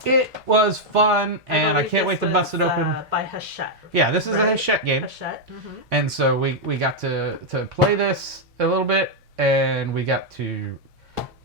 it was fun, and I believe can't wait this to bust it was, open. By Hachette. Yeah, this is a right? Hachette game. Hachette. Mm-hmm. And so we got to play this a little bit, and we got to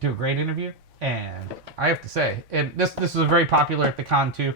do a great interview. And I have to say, and this was very popular at the con too,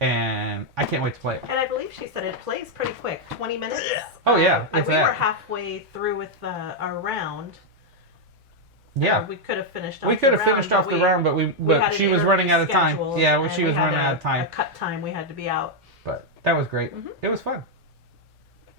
and I can't wait to play it. And I believe she said it plays pretty quick, 20 minutes. Oh, yeah, And if we that. were halfway through with our round. Yeah, We could have finished off we could have finished off the round, but we had she an was running out of interview time. scheduled, Yeah, well, and she we was had running out of A time. cut time, we had to be out. But that was great. Mm-hmm. It was fun.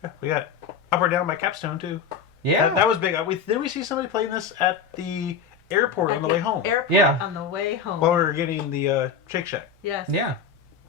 Yeah, we got Up or Down by Capstone too. Yeah, That was big. Didn't we see somebody playing this at the airport on the way home? Airport Yeah. on the way home. While we were getting the Shake Shack. Yes. yeah.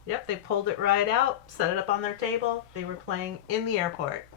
Yep, they pulled it right out, set it up on their table. They were playing in the airport.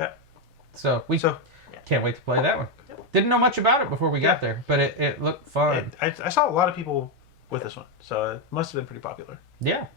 So we So can't wait to play that one. Didn't know much about it before we got there, but it looked fun. I saw a lot of people with this one, so it must have been pretty popular. Yeah.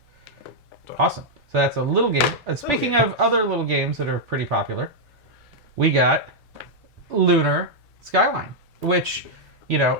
So- Awesome. So that's a little game. Speaking of other little games that are pretty popular, we got Lunar Skyline, which, we've Was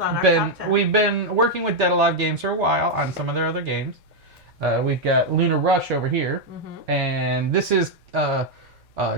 on our top 10. we've been working with Dead Alive Games for a while on some of their other games. We've got Lunar Rush over here, and this is a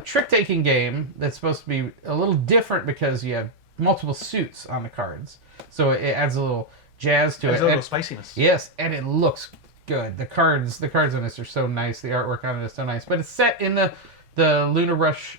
trick-taking game that's supposed to be a little different because you have multiple suits on the cards, so it adds a little jazz to There's it. a little And- spiciness. Yes, and it looks good. The cards on this are so nice. The artwork on it is so nice. But it's set in the Lunar Rush.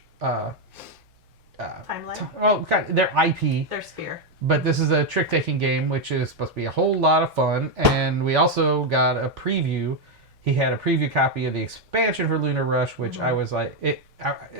Timeline. Well, their IP. Their spear. But this is a trick-taking game, which is supposed to be a whole lot of fun. And we also got a preview. He had a preview copy of the expansion for Lunar Rush, which I was like, got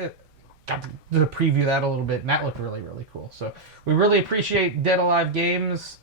to preview that a little bit, and that looked really, really cool. So we really appreciate Dead Alive Games,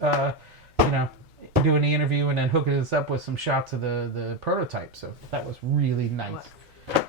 doing the interview and then hooking us up with some shots of the prototype. So that was really nice.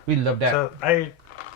We loved that. So I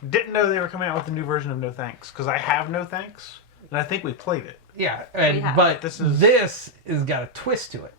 didn't know they were coming out with a new version of No Thanks, because I have No Thanks, and I think we played it. Yeah, We have. but This this has got a twist to it.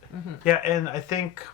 Yeah, and I think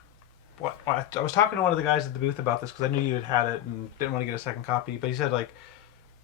I was talking to one of the guys at the booth about this because I knew you had it and didn't want to get a second copy. But he said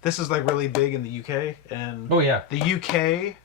this is really big in the UK, and Oh yeah, the UK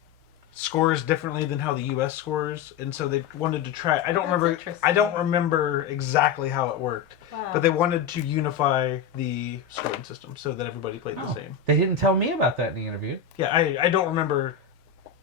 scores differently than how the U.S. scores, and so they wanted to try. I don't That's remember. interesting. I don't remember exactly how it worked, Wow. but they wanted to unify the scoring system so that everybody played the same. They didn't tell me about that in the interview. Yeah, I don't remember.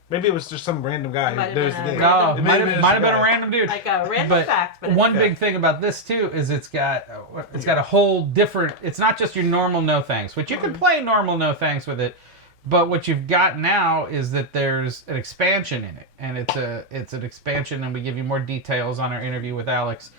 Maybe it was just some random guy It might who have knows the been a game. No, random- it might have just been guy. a random dude. Like a random But fact, but one Yeah. big thing about this too is it's got a whole different. It's not just your normal no thanks, which you can play normal no thanks with it. But what you've got now is that there's an expansion in it, and it's an expansion, and we give you more details on our interview with Alex.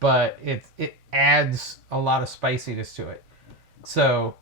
But it adds a lot of spiciness to it. So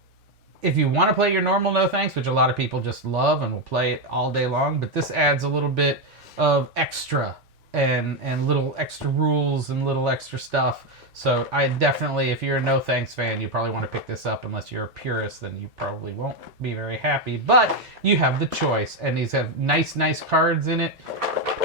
if you want to play your normal no thanks, which a lot of people just love and will play it all day long, but this adds a little bit of extra and little extra rules and little extra stuff. So I definitely, if you're a no thanks fan, you probably want to pick this up. Unless you're a purist, then you probably won't be very happy. But you have the choice, and these have nice cards in it,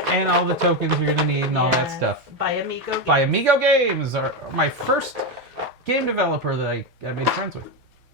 and all the tokens you're gonna need and all that Yes. stuff. By Amigo. By Amigo Games, are my first game developer that I made friends with.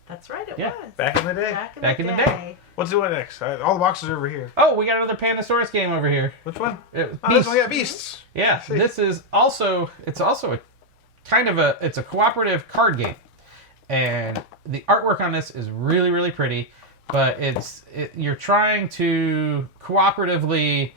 That's right, it Yeah. was. Back in the day. Back in the day. What's doing next? All the boxes are over here. Oh, we got another Pandasaurus game over here. Which one? It, Oh, this one got beasts. Yeah, See. this is also a kind of it's a cooperative card game, and the artwork on this is really pretty, but you're trying to cooperatively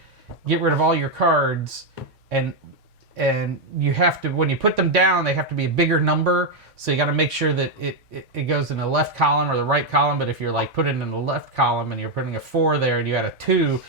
get rid of all your cards, and you have to, when you put them down, they have to be a bigger number, so you got to make sure that it goes in the left column or the right column. But if you're like putting it in the left column and you're putting a 4 there and you had a 2,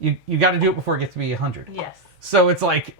you got to do it before it gets to be 100. Yes. So it's like,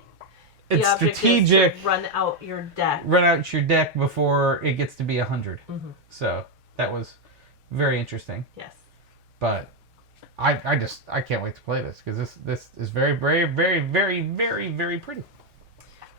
it's The object strategic. is to run out your deck. Run out your deck before it gets to be 100. Mm-hmm. So that was very interesting. Yes. But I can't wait to play this because this is very pretty.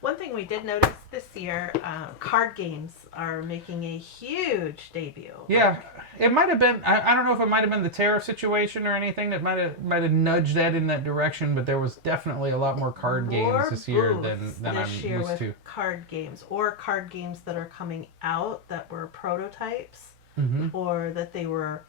One thing we did notice this year, card games are making a huge debut. Yeah, it might have been. I don't know if it might have been the tariff situation or anything that might have nudged that in that direction. But there was definitely a lot more card games this year than I'm this year used with to. card games, or card games that are coming out that were prototypes, Hmm. or that they were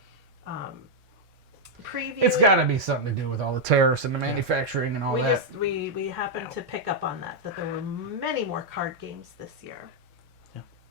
previewed. It's got to be something to do with all the tariffs and the manufacturing and all we that. we happened to pick up on that there were many more card games this year.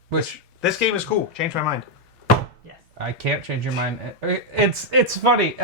Which This game is cool. Changed my mind. Yes. I can't change your mind. It's funny.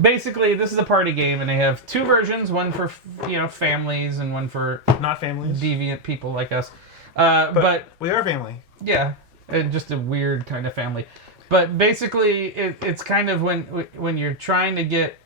Basically, this is a party game, and they have 2 versions: one for families and one for Not families. deviant people like us. But we are family. yeah, and just a weird kind of family. But basically, it's kind of when you're trying to get,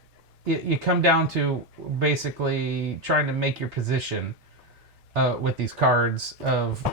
you come down to basically trying to make your position with these cards of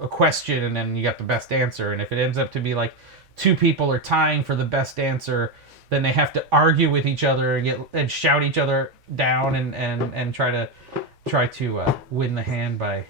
a question, and then you got the best answer. And if it ends up to be like 2 people are tying for the best answer, then they have to argue with each other and shout each other down and try to win the hand by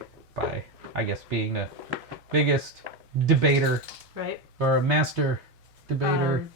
I guess being the biggest debater Right. or a master debater.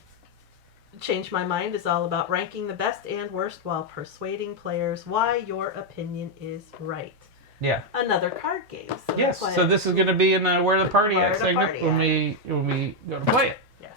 Change My Mind is all about ranking the best and worst while persuading players why your opinion is right. Yeah. Another card game. So Yes. that's why So this is going to be in the Where the Party Where At the segment Party when At. we go to play it. Yes.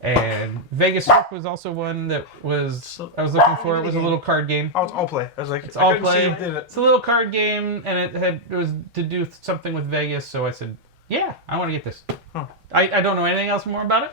And Vegas Surf was also one that I was looking for. It was a little card game. I'll play. I was like, It's I all couldn't see play. who did it. It's a little card game, and it was to do something with Vegas. So I said, "Yeah, I want to get this." Huh. I don't know anything else more about it,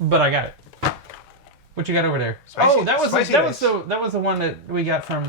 but I got it. What you got over there? Spicy- That was spicy that dice. was the one that we got from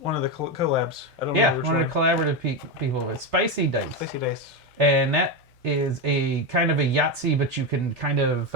One of the collabs. I don't yeah, remember one which of the collaborative people. It's Spicy Dice. Spicy dice. And that is a kind of a Yahtzee, but you can kind of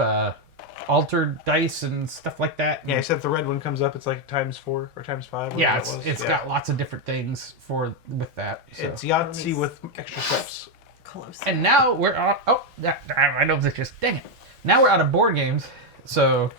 alter dice and stuff like that. Yeah, except the red one comes up. It's like ×4 or ×5. Yeah, whatever it was. it's got lots of different things with that. So. It's Yahtzee with extra steps. Close. And now we're on. Oh, I know this just. Dang it. Now we're out of board games. So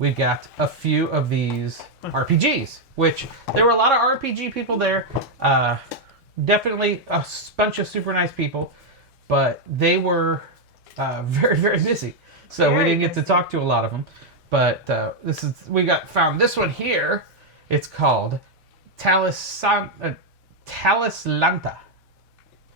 we've got a few of these RPGs, which there were a lot of RPG people there. Definitely a bunch of super nice people, but they were very busy. So we Very didn't get to busy. talk to a lot of them. But found this one here. It's called Talislanta.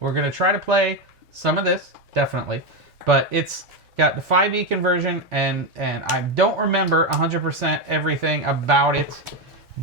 We're going to try to play some of this, definitely. But it's got the 5e conversion, and I don't remember 100% everything about it.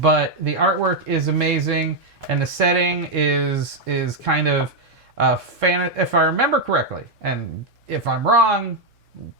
but the artwork is amazing, and the setting is kind of if I remember correctly, and if I'm wrong,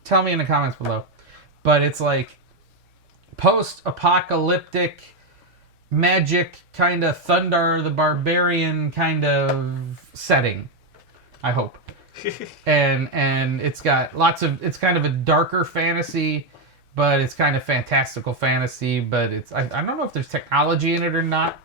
tell me in the comments below. But it's like post-apocalyptic magic kind of Thundar the Barbarian kind of setting, I hope. and it's got lots of, it's kind of a darker fantasy, but it's kind of fantastical fantasy, but it's I don't know if there's technology in it or not,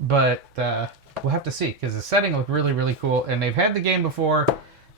but we'll have to see, because the setting looked really, really cool, and they've had the game before,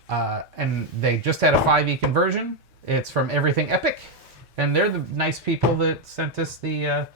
and they just had a 5e conversion. It's from Everything Epic, and they're the nice people that sent us the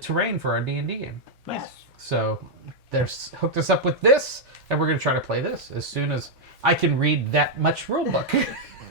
terrain for our D&D game. Nice. So they're hooked us up with this, and we're going to try to play this as soon as I can read that much rulebook.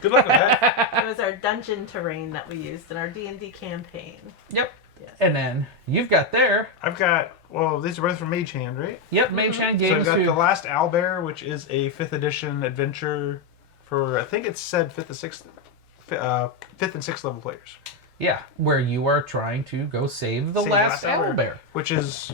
Good luck with that. It was our dungeon terrain that we used in our D&D campaign. Yep. Yes. And then you've got there. I've got, well, these are both from Mage Hand, right? Yep, Mage Hand So I've Games. got who- The Last Owlbear, which is a 5th edition adventure for, I think it said 5th and 6th level players. Yeah, where you are trying to go save the Save last owlbear. Which is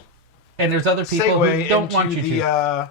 And there's other people segue who don't into want you to.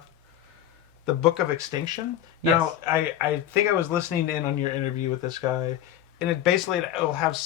The Book of Extinction. Yes. Now, I think I was listening in on your interview with this guy, and it basically it'll have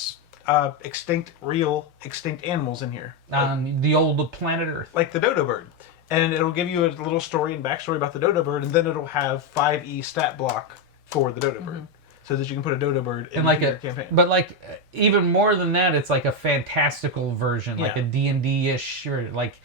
real extinct animals in here, On the old planet Earth. like the dodo bird, and it'll give you a little story and backstory about the dodo bird, and then it'll have 5e stat block for the dodo bird, so that you can put a dodo bird in And like your campaign. but like even more than that, it's like a fantastical version, like Yeah. a D&D-ish, or like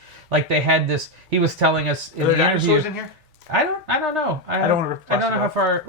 they had this. He was telling us in Are there the interview. dinosaurs in here? I don't know. I don't wanna rip I don't know plastic how off. far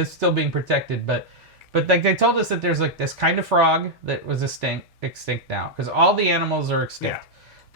it's still being protected, but like they told us that there's like this kind of frog that was extinct now, because all the animals are extinct.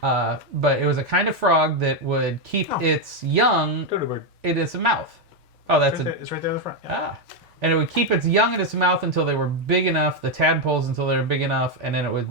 But it was a kind of frog that would keep its young Dodo bird. in its mouth. Oh, that's It's right there in the front. Yeah. and it would keep its young in its mouth until they were big enough, the tadpoles until they were big enough, and then it would,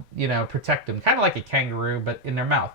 protect them, kind of like a kangaroo, but in their mouth.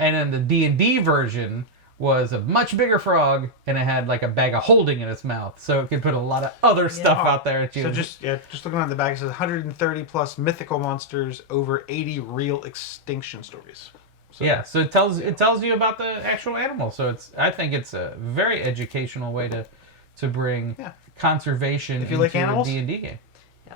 And then the D&D version was a much bigger frog, and it had like a bag of holding in its mouth, so it could put a lot of other stuff out there at you. So just looking on the back, it says 130 plus mythical monsters, over 80 real extinction stories. So, yeah, so it tells you about the actual animal. So I think it's a very educational way to bring conservation If you into like the animals. D&D game. Yeah.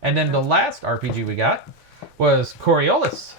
And then the last RPG we got was Coriolis,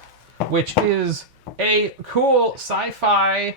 which is a cool sci-fi,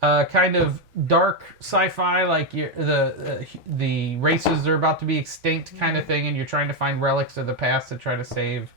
kind of dark sci-fi, like the races are about to be extinct kind of thing, and you're trying to find relics of the past to try to save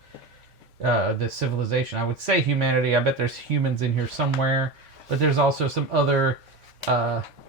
the civilization. I would say humanity. I bet there's humans in here somewhere, but there's also some other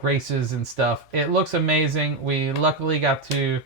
races and stuff. It looks amazing. We luckily got to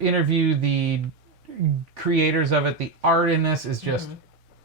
interview the creators of it. The art in this is just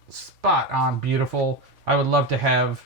spot on beautiful. I would love to have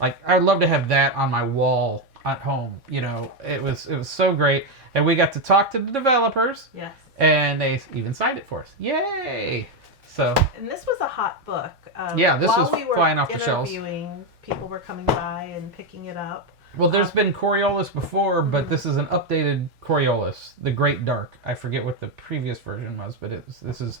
that on my wall at home. It was so great, and we got to talk to the developers. Yes. And they even signed it for us. Yay! So And this was a hot book. Yeah, this while was we were flying off the shelves. interviewing, people were coming by and picking it up. well, there's been Coriolis before, but this is an updated Coriolis, the Great Dark. I forget what the previous version was, but this is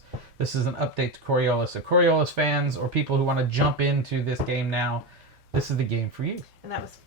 an update to Coriolis. So Coriolis fans or people who want to jump into this game now, this is the game for you. And that was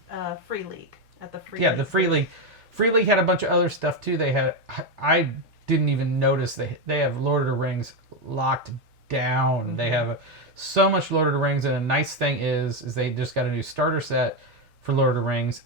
Free League at the Free Yeah, League. the Free League. Free League had a bunch of other stuff too. They had, I didn't even notice they have Lord of the Rings locked down. They have so much Lord of the Rings, and a nice thing is they just got a new starter set for Lord of the Rings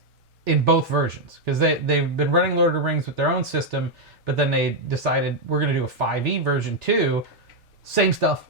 in both versions, because they've been running Lord of the Rings with their own system, but then they decided we're going to do a 5e version too, same stuff,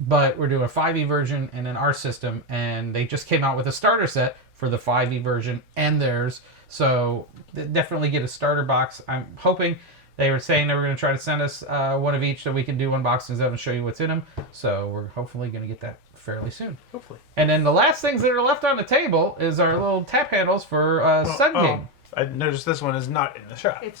but we're doing a 5e version and then our system, and they just came out with a starter set for the 5e version and theirs. So definitely get a starter box. I'm hoping. They were saying they were going to try to send us one of each so we can do unboxings of and show you what's in them. So we're hopefully going to get that fairly soon. Hopefully. And then the last things that are left on the table is our little tap handles for Sun King. I noticed this one is not in the shot. It's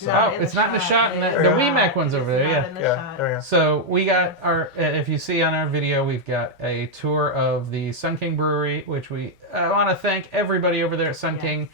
so- not in it's the not in the shot, and It the is Wii not. Mac one's It over is there, not yeah. in the Yeah, shot. there we go. So we got our, if you see on our video, we've got a tour of the Sun King Brewery, which we want to thank everybody over there at Sun Yes. King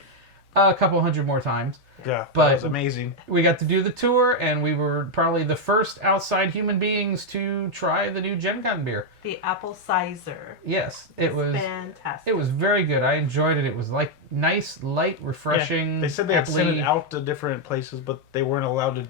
a couple hundred more times. Yeah, But- that was amazing. We got to do the tour, and we were probably the first outside human beings to try the new Gen Con beer. The apple cider. Yes, it was. Fantastic. It was very good. I enjoyed it. It was like nice, light, refreshing. Yeah, they said they had sent it appley. out to different places, but they weren't allowed to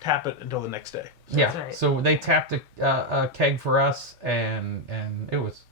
tap it until the next day. Yeah, That's right. so they tapped a keg for us, and it was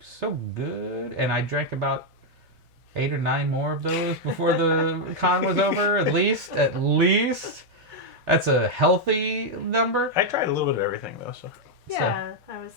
so good. And I drank about 8 or 9 more of those before the con was over. At least, that's a healthy number. I tried a little bit of everything though, so Yeah, I was.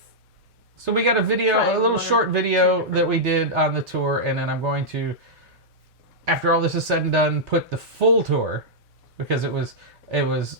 So we got a video, Trying a little one or short two video different that we did on the tour, and then I'm going to, after all this is said and done, put the full tour, because it was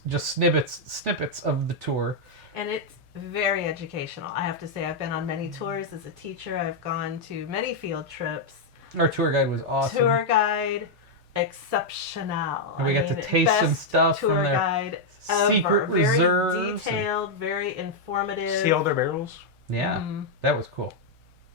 just snippets of the tour. And it's very educational. I have to say, I've been on many tours as a teacher. I've gone to many field trips. Our tour guide was awesome. Tour guide, exceptional. And we got to taste some best stuff tour from their guide ever. secret Very reserves. detailed, very informative. see all their barrels. Yeah, Mhm. that was cool.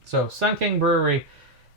So Sun King Brewery,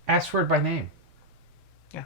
asked for it by name. Yeah.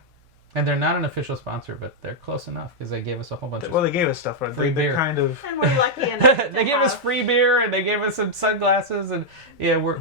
And they're not an official sponsor, but they're close enough because they gave us a whole bunch Well, of. they gave us stuff. Right? Free They beer. kind of. And we're lucky enough to They gave us have- free beer and they gave us some sunglasses, and yeah, we're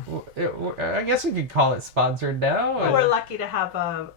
I guess we could call it sponsored now. We're lucky to have a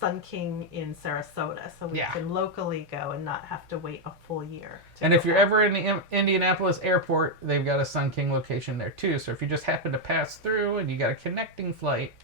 Sun King in Sarasota, so we Yeah. can locally go and not have to wait a full year. to And go if you're back. ever in the Indianapolis airport, they've got a Sun King location there too. So if you just happen to pass through and you got a connecting flight,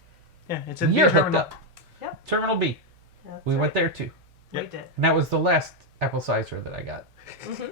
Yeah, it's in you're B hooked terminal. up. Yep. Terminal B. That's We right. went there too. We Yep. did. And that was the last apple cider that I got. Mhm.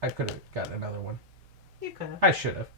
I could have gotten another one. You could have. I should have.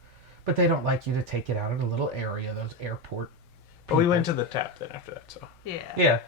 But they don't like you to take it out of a little area, those airport. But we people. went to the tap then after that, so. Yeah. Yeah.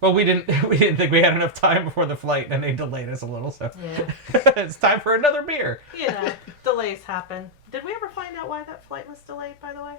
Well, we didn't think we had enough time before the flight, and they delayed us a little, so Yeah. it's time for another beer. You know, delays happen. Did we ever find out why that flight was delayed, by the way?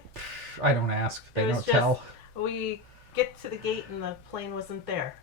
I don't ask. They It was don't just- tell. We get to the gate and the plane wasn't there.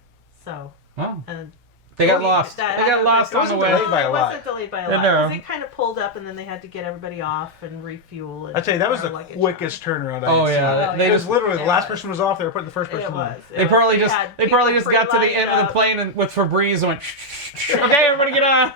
So, Well, and they got we- lost. They that got had- lost it on the wasn't way. delayed by a it lot. wasn't delayed by a No, lot. no. Because it kind of pulled up and then they had to get everybody off and refuel. And I'd say that was our the luggage quickest turnaround I Oh, had yeah. seen. They It was just- literally the It last was. person was off. They were putting the first on. person It on. was. They probably just had they probably people just got to the pre-lined end of the up. plane and with Febreze and went, shh, okay, everybody get on.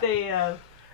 They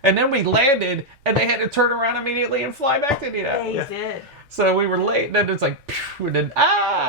And then we landed, and they had to turn around immediately and fly back to Indianapolis. they Yeah. did. So we were late, and then it's like, phew, and then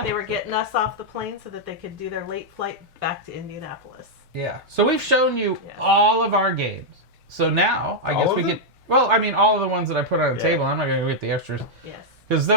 They were getting us off the plane so that they could do their late flight back to Indianapolis. Yeah. So we've shown you Yeah. all of our games. So now I All guess of we them? get. Well, I mean, all of the ones that I put on the Yeah. table. I'm not going to get the extras Yes. because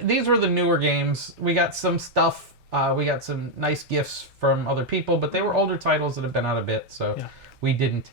these were the newer games. We got some stuff. We got some nice gifts from other people, but they were older titles that have been out a bit. So Yeah. we didn't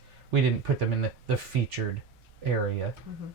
put them in the featured area. Mm-hmm.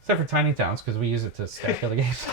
Except for Tiny Towns, because we use it to stack other games.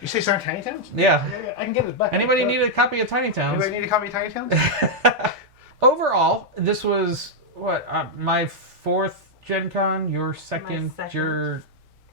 You say Sonic Tiny Towns? Yeah. Yeah, I can get it back. Anybody need a copy of Tiny Towns? Anybody need a copy of Tiny Towns? Overall, this was my 4th Gen Con, your second, second. your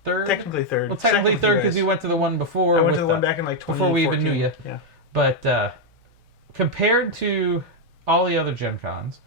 third. Technically third. Well, technically Second with third you because guys. you went to the one before. I went with to the one back in like 2014. before we even knew you. Yeah. But compared to all the other Gen Cons,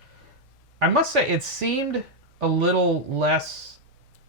I must say it seemed a little less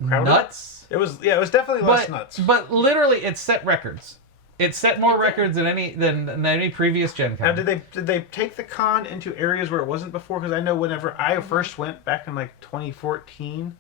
Crowded? nuts. It was definitely less nuts. But literally, it set records. It set more It did. records than any previous Gen Con. Now, did they take the con into areas where it wasn't before? Because I know whenever I first went back in like 2014,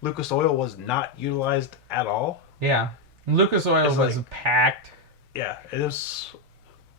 Lucas Oil was not utilized at all. Yeah, Lucas Oil It's was like- packed. Yeah, it was.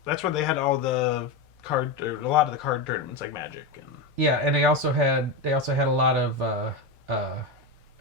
That's where they had all the card, or a lot of the card tournaments like Magic and. Yeah, and they also had a lot of.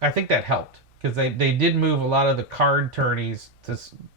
I think that helped because they did move a lot of the card tourneys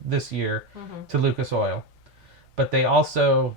this year to Lucas Oil, but they also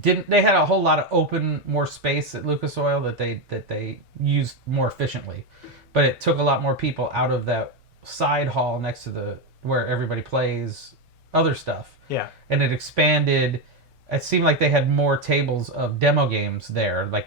didn't. They had a whole lot of open, more space at Lucas Oil that they used more efficiently, but it took a lot more people out of that side hall next to the where everybody plays other stuff. Yeah. And it expanded. It seemed like they had more tables of demo games there, like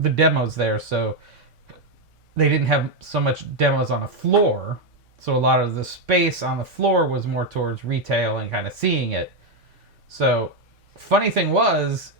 the demos there. So they didn't have so much demos on the floor. So a lot of the space on the floor was more towards retail and kind of seeing it. So funny thing was,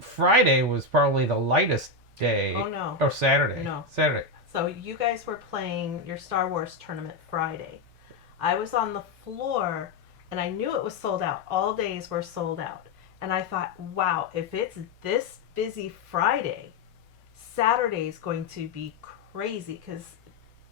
Friday was probably the lightest day. Oh, no. Or Saturday. No. Saturday. So you guys were playing your Star Wars tournament Friday. I was on the floor and I knew it was sold out. All days were sold out. And I thought, wow, if it's this busy Friday, Saturday's going to be crazy because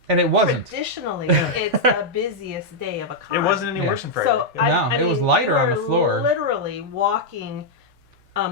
And it wasn't. traditionally it's the busiest day of a con. It wasn't any worse than Friday. So No, it was lighter on the floor. Literally walking.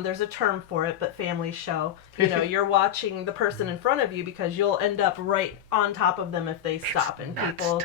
There's a term for it, but family show. You know, you're watching the person in front of you because you'll end up right on top of them if they stop, and people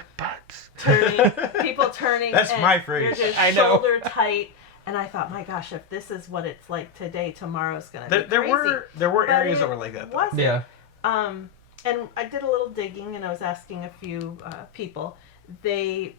turning. That's and my phrase. You're just I know. shoulder tight. And I thought, my gosh, if this is what it's like today, tomorrow's gonna be There crazy. were But areas it that were like that. Though. wasn't. Yeah. And I did a little digging, and I was asking a few people. They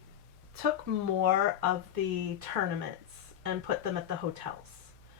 took more of the tournaments and put them at the hotels.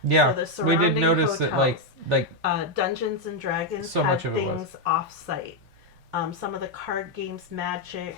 Yeah. So the We did surrounding notice that, like Dungeons and Dragons So had much of it was. things off-site. Some of the card games, Magic,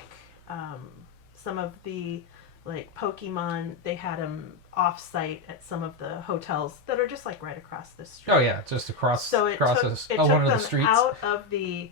some of the like Pokemon, they had them off-site at some of the hotels that are just like right across the street. oh yeah, just across So it across took, it one took of the them streets. out of the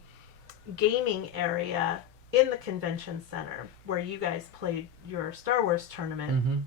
gaming area in the convention center where you guys played your Star Wars tournament Mm-hmm.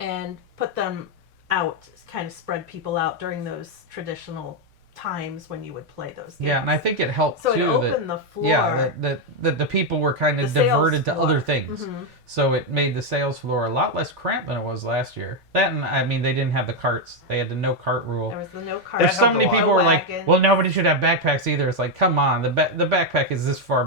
and put them out, kind of spread people out during those traditional times when you would play those games. Yeah, and I think it helped so too it opened that the floor. yeah that the people were kind of The sales diverted to floor. other things. Mhm. So it made the sales floor a lot less cramped than it was last year. That and I mean they didn't have the carts. They had the no cart rule. There was the no car. There's so helped a many lot. people no were like, wagon. well, nobody should have backpacks either. It's like, come on, the backpack is this far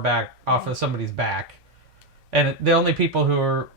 back off of somebody's back, and the only people who are,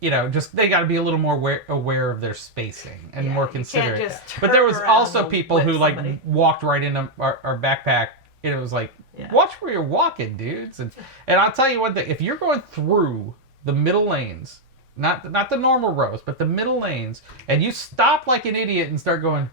you know, just they got to be a little more aware of their spacing and Yeah, more you can't considerate. just But there turn was around also and people whip who like somebody. walked right into our backpack. And it was like, Yeah. watch where you're walking, dudes. And I'll tell you one thing: if you're going through the middle lanes, not the normal rows, but the middle lanes, and you stop like an idiot and start going,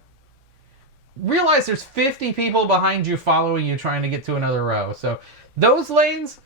realize there's 50 people behind you following you trying to get to another row. So those lanes,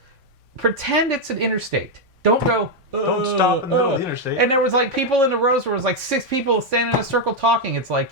pretend it's an interstate. Don't go. Don't stop in the middle of the interstate. And there was like people in the rows where it was like 6 people standing in a circle talking. It's like,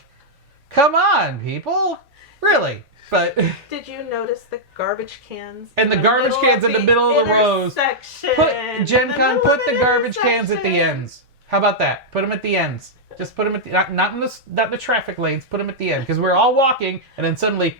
come on, people, really. But Did you notice the garbage cans? And the garbage middle cans of in the middle of the rows. intersection? put In the Gen middle Con, of put an the garbage cans at the intersection. ends. How about that? Put them at the ends. Just put them at the not in the traffic lanes. Put them at the end because we're all walking, and then suddenly,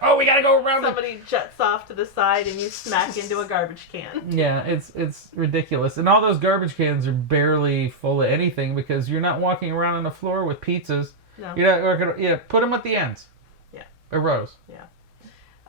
oh, we gotta go around. Somebody jets off to the side and you smack into a garbage can. Yeah, it's ridiculous, and all those garbage cans are barely full of anything because you're not walking around on the floor with pizzas. No. You're not gonna, yeah. Put them at the ends. Yeah. Or rows. Yeah.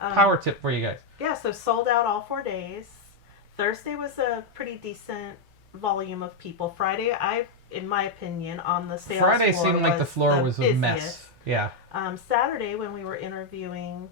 Power tip for you guys. Yeah, so sold out all 4 days. Thursday was a pretty decent volume of people. Friday, in my opinion, on the sales Friday floor seemed like the floor was a mess. busiest. Yeah. Saturday, when we were interviewing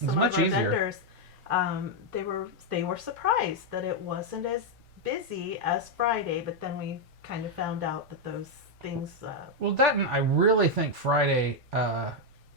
was some much of our easier. vendors, they were surprised that it wasn't as busy as Friday. But then we kind of found out that those things. Well, that and I really think Friday,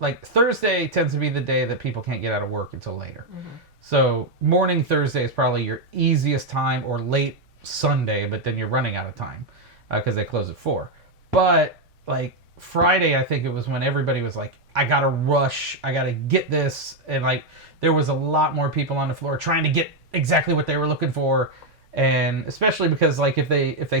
like Thursday tends to be the day that people can't get out of work until later. Mm-hmm. So morning Thursday is probably your easiest time, or late Sunday, but then you're running out of time because they close at 4. But like Friday, I think it was when everybody was like, I gotta rush, I gotta get this, and like there was a lot more people on the floor trying to get exactly what they were looking for, and especially because like if they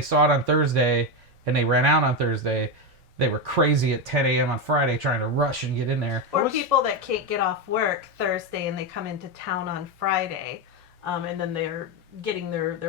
saw it on Thursday and they ran out on Thursday, they were crazy at 10 a.m. on Friday trying to rush and get in there. Or people that can't get off work Thursday and they come into town on Friday, and then they're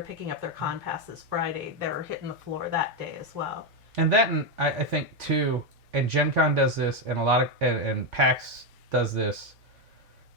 picking up their con passes Friday. They're hitting the floor that day as well. And that, and I think too, and Gen Con does this, and a lot of and PAX does this.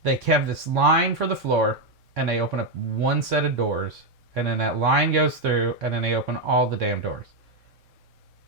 They have this line for the floor, and they open up one set of doors, and then that line goes through, and then they open all the damn doors.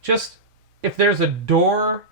Just if there's a door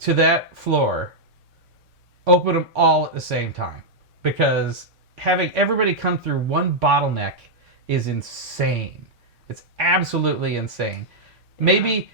to that floor, open them all at the same time, because having everybody come through one bottleneck is insane. It's absolutely insane. Maybe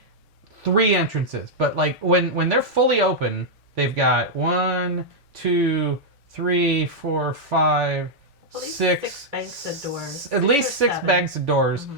3 entrances, but like when they're fully open, they've got 1, 2, 3, 4, 5, At least 6 6 banks of doors. At 6 least or 6 7. banks of doors. Mm-hmm.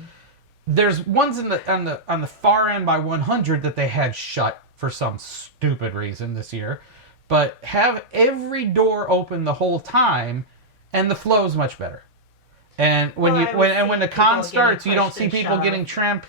There's ones on the far end by 100 that they had shut for some stupid reason this year, but have every door open the whole time, and the flow's much better. And when when the con starts, you don't see people getting tramped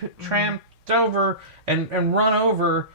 over and run over,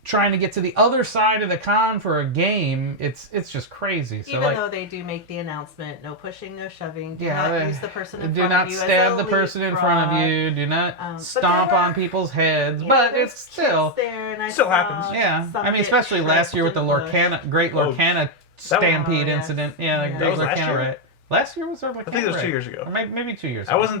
trying to get to the other side of the con for a game, it's just crazy. So Even though they do make the announcement, no pushing, no shoving, do Yeah, not they- use the person in do front not of you stab as the a person in leapfrog. front of you. Do not But stomp there on were- people's heads. Yeah, But there's it's still, kids there, and I Still saw happens. yeah. some I mean, get especially last year with the tripped in bush. Great Lorcana Stampede yes. incident. Yeah, the Yeah. Great That was last Lorcana year? riot. Last year was our Lorcana I think it was 2 riot. years ago. Or maybe 2 years I ago. wasn't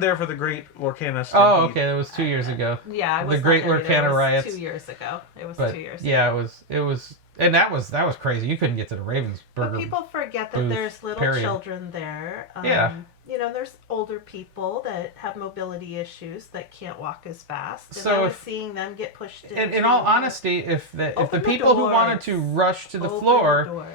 there for the Great Lorcana Oh, Stampede. okay, that was 2 years ago. Yeah, I was The not Great there either. Lorcana It was riots. 2 years ago. It was But 2 years yeah, ago. it was, and that was crazy. You couldn't get to the Ravensburger. But people forget that booth, there's little period. children there. Yeah. You know, there's older people that have mobility issues that can't walk as fast. And So I was if- seeing them get pushed in. In all honesty, if the Open the people who wanted doors. to rush to the Open floor, the doors.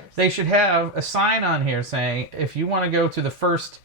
they should have a sign on here saying, if you want to go to the first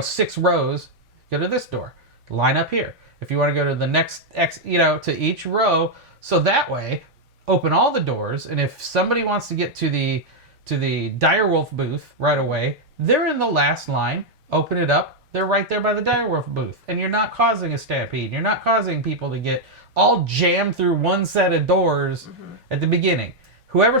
6 rows, go to this door. Line up here. If you want to go to the next to each row, so that way, open all the doors, and if somebody wants to get to the Direwolf booth right away, they're in the last line. Open it up. They're right there by the Direwolf booth, and you're not causing a stampede. You're not causing people to get all jammed through one set of doors at the beginning. Whoever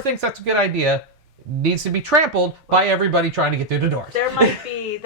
thinks that's a good idea needs to be trampled by everybody trying to get through the doors. There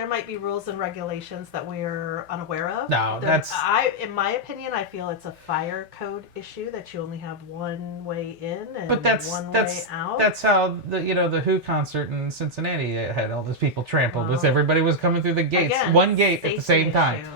might be rules and regulations that we're unaware of. No, that's- in my opinion, I feel it's a fire code issue that you only have one way in and But that's one way out. that's how the Who concert in Cincinnati had all those people trampled. Was Well, everybody was coming through the gates, Again, one gate at the safety same time. issue.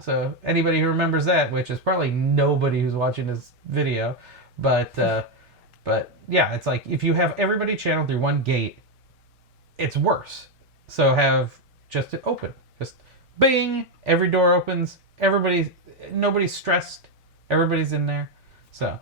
So anybody who remembers that, which is probably nobody who's watching this video, but yeah, it's like if you have everybody channeled through one gate, it's worse. So have just it open, just bing, every door opens, nobody's stressed, everybody's in there. So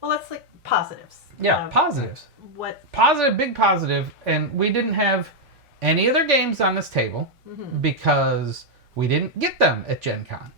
Well, let's like positives. yeah, positives. What? Big positive, and we didn't have any other games on this table because we didn't get them at Gen Con.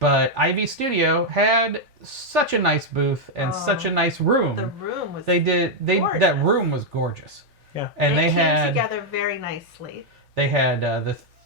But Ivy Studio had such a nice booth and such a nice room. The room was. That gorgeous. room was gorgeous. Yeah. And it they came had together very nicely. they had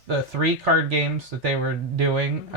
the 3 card games that they were doing,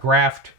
Graft,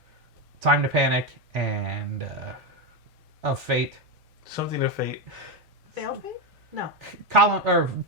Time to Panic, and of Fate. Something of Fate. Failed Fate? No.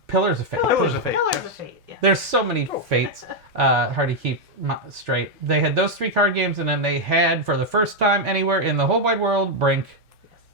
Pillars of Fate. Pillars of Fate. Pillars yes. of Fate. Yeah. There's so many fates, hard to keep straight. They had those 3 card games, and then they had, for the first time anywhere in the whole wide world, Brink.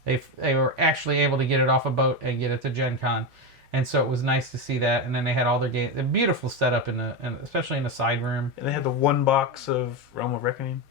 They were actually able to get it off a boat and get it to Gen Con. And so it was nice to see that. And then they had all their games, a beautiful setup, especially in the side room. And they had the one box of Realm of Reckoning.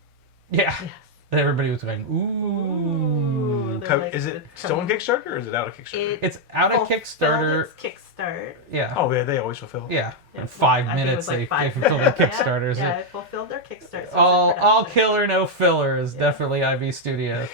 Yeah. Yes. And everybody was going, Ooh, they're like- Is it still on Kickstarter or is it out of Kickstarter? It's out of fulfilled Kickstarter. its Kickstart. Yeah. Oh, yeah, they always fulfill. Yeah. Yeah, In 5 I think it minutes, was like they 5 fulfilled their Kickstarters. Yeah, it fulfilled their Kickstart. So it's in All production. killer, no filler is Yeah. definitely Ivy Studio.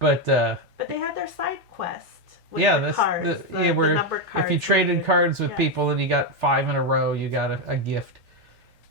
But But they had their side quest with yeah, the cards, the where numbered cards. if you traded and- cards with yes. people and you got 5 in a row, you got a gift.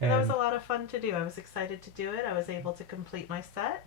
And that was And a lot of fun to do. I was excited to do it. I was able to complete my set.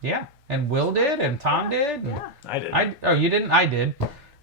yeah, and Will did, and Tom Yeah, did. And I did. oh, you didn't? I did.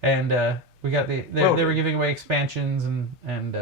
And we got they Will were did. giving away expansions and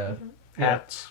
Hats.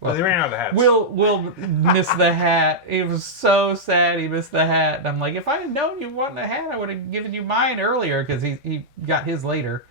Well, But they ran out of hats. Will missed the hat. He was so sad he missed the hat. And I'm like, if I had known you wanted a hat, I would have given you mine earlier because he got his later.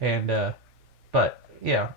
And but yeah,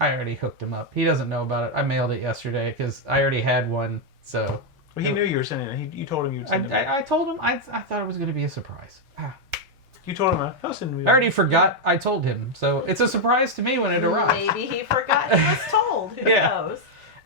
I already hooked him up. He doesn't know about it. I mailed it yesterday because I already had one. So Well, he knew you were sending it. You told him you would send it. I told him I thought it was going to be a surprise. You told him, I'll send you. I already forgot I told him. So it's a surprise to me when it arrived. Maybe he forgot he was told. Who Yeah. knows?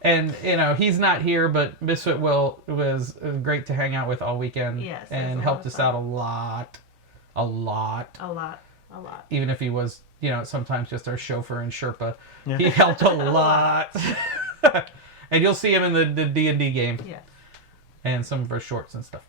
And, he's not here, but Misfit Will was great to hang out with all weekend. Yes, it was and a helped lot of us fun. out a lot. A lot. A lot. Even if he was, sometimes just our chauffeur and Sherpa. Yeah. He helped a lot. And you'll see him in the D&D game. Yes. And some of our shorts and stuff.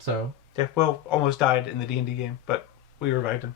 So, Yeah, Will almost died in the D&D game, but we revived him.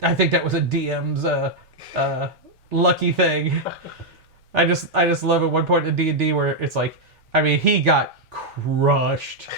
I think that was a DM's lucky thing. I just love at one point in D&D where it's like, he got crushed,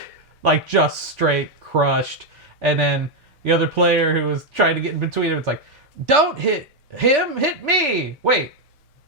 like just straight crushed, and then the other player who was trying to get in between him, it's like, don't hit him, hit me. Wait,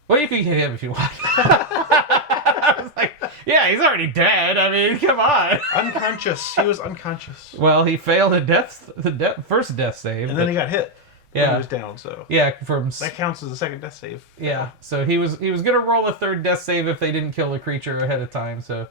well, you can hit him if you want. I was like, Yeah, he's already dead. I mean, come on. Unconscious. He was unconscious. Well, he failed the first death save. And then he got hit. When Yeah. he was down, so. Yeah, from... That counts as the second death save. Yeah, so he was gonna roll a third death save if they didn't kill the creature ahead of time. So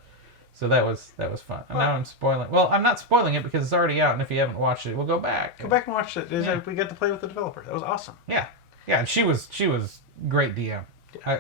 that was fun. And now I'm spoiling. Well, I'm not spoiling it because it's already out, and if you haven't watched it, we'll go back. Go back and watch it. Yeah. We got to play with the developer. That was awesome. Yeah, and she was great DM,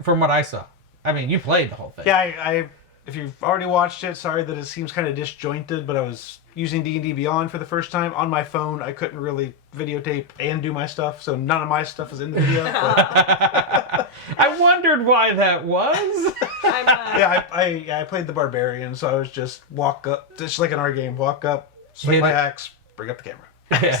from what I saw. I mean, you played the whole thing. Yeah, I if you've already watched it, sorry that it seems kind of disjointed, but I was using D&D Beyond for the first time on my phone. I couldn't really videotape and do my stuff, so none of my stuff is in the video. But... I wondered why that was. I played the barbarian, so I was just walk up, just like in our game, walk up, swing my axe, bring up the camera. It's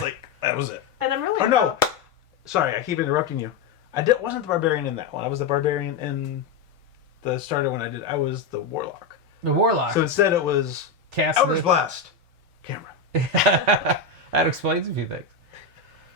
like, that was it. And I'm really... Oh, no. Sorry, I keep interrupting you. Wasn't the barbarian in that one. I was the barbarian in the starter one I did. I was the warlock. The warlock. So instead it was Elder's Blast. Camera. That explains a few things.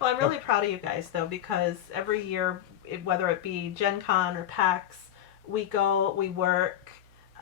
Well, I'm really proud of you guys, though, because every year, whether it be Gen Con or PAX, we go, we work.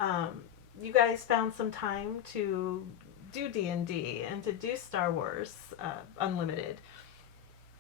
You guys found some time to do D&D and to do Star Wars Unlimited.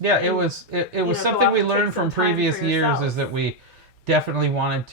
Yeah, it was something we learned from previous years, is that we definitely wanted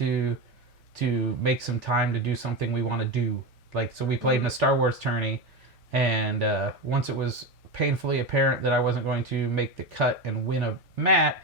to make some time to do something we want to do. Like, so we played in a Star Wars tourney, and once it was painfully apparent that I wasn't going to make the cut and win a mat,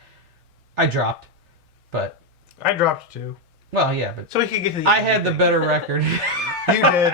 I dropped. But I dropped too. Well, yeah, but so we could get to the I had the better record. You did.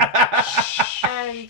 And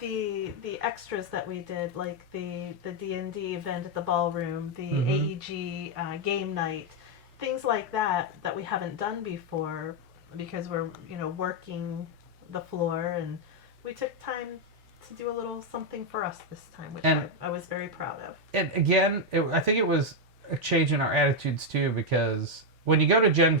the extras that we did, like the D&D event at the ballroom, the AEG game night, things like that we haven't done before because we're working the floor, and we took time to do a little something for us this time, which I was very proud of. And again, I think it was a change in our attitudes too, because when you go to Gen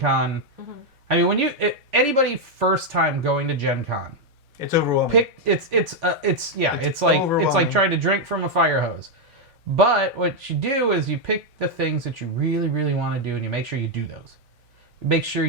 Con, I mean, anybody first time going to Gen Con, it's overwhelming. It's like trying to drink from a fire hose. But what you do is you pick the things that you really, really want to do, and you make sure you do those. Make sure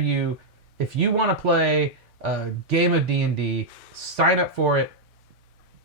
if you want to play a game of D&D, sign up for it,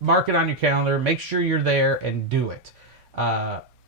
mark it on your calendar, make sure you're there, and do it.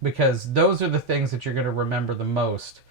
Because those are the things that you're going to remember the most.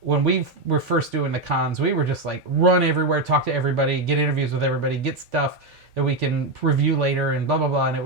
When we were first doing the cons, we were just like, run everywhere, talk to everybody, get interviews with everybody, get stuff that we can review later, and blah, blah, blah. And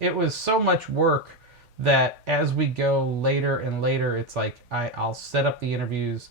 it was so much work that as we go later and later, it's like, I'll set up the interviews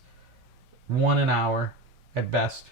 1 hour at best.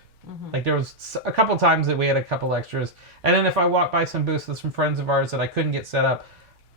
Like, there was a couple times that we had a couple extras. And then if I walked by some booths with some friends of ours that I couldn't get set up,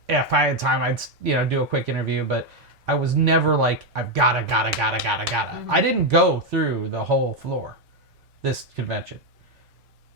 if I had time, I'd do a quick interview. But I was never like, I've gotta. I didn't go through the whole floor this convention.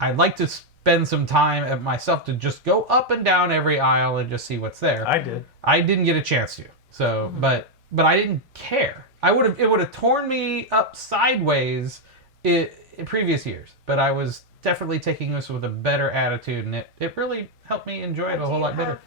I'd like to spend some time at myself to just go up and down every aisle and just see what's there. I did. I didn't get a chance to. So, but I didn't care. It would have torn me up sideways in previous years. But I was definitely taking this with a better attitude, and it really helped me enjoy it a whole lot better.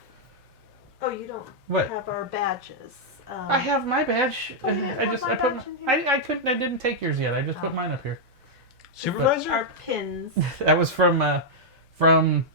Oh, you don't What? have our badges. I have my badge. Oh, you have my badge in here? I didn't take yours yet. I just put mine up here. Supervisor? Our pins. That was from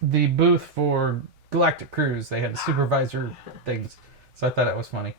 the booth for Galactic Cruise. They had supervisor things, so I thought it was funny.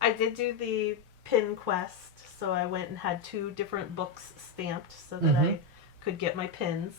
I did do the pin quest, so I went and had 2 different books stamped so that I could get my pins.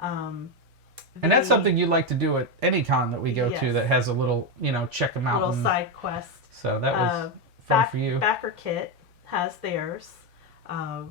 And that's something you like to do at any con that we go to that has a little, check them out. Little side quest. So that was fun for you. Backer Kit has theirs,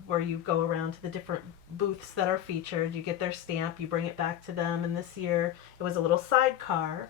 where you go around to the different booths that are featured. You get their stamp, you bring it back to them. And this year, it was a little sidecar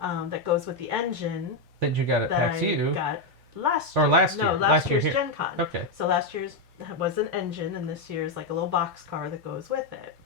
that goes with the engine. That you got at PAX got last year. Or last year. No, last year's here. Gen Con. Okay. So last year's was an engine, and this year's like a little box car that goes with it.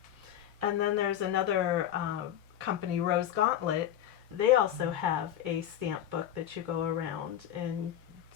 And then there's another company, Rose Gauntlet. They also have a stamp book that you go around in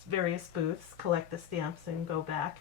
various booths, collect the stamps, and go back.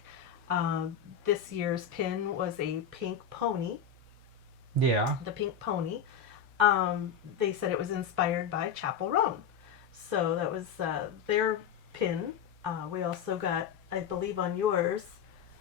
This year's pin was a pink pony. Yeah. The pink pony. They said it was inspired by Chapel Roan. So that was their pin. We also got, I believe on yours,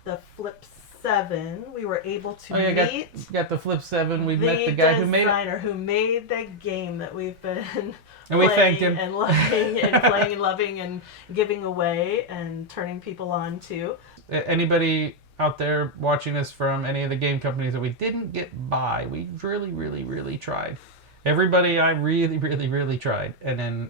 the flips 7, we were able to Oh, yeah, meet got the Flip 7. We the met the guy who made it. designer who made the game that we've been And we thanked playing him. and loving and playing and loving and giving away and turning people on to. Anybody out there watching this from any of the game companies that we didn't get by, we really, really, really tried. Everybody, I really, really, really tried. And then,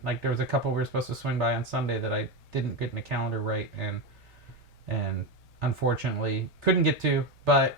like, there was a couple we were supposed to swing by on Sunday that I didn't get in the calendar right, and unfortunately couldn't get to. But,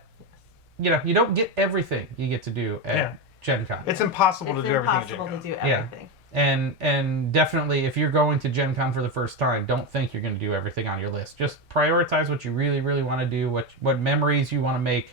you know, you don't get everything you get to do at Gen Con. It's impossible to do everything at Gen impossible Con. to do everything. And definitely, if you're going to Gen Con for the first time, don't think you're going to do everything on your list. Just prioritize what you really, really want to do, what memories you want to make,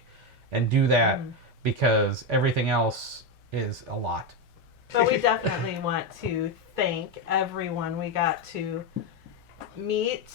and do that, because everything else is a lot. But we definitely want to thank everyone we got to meet,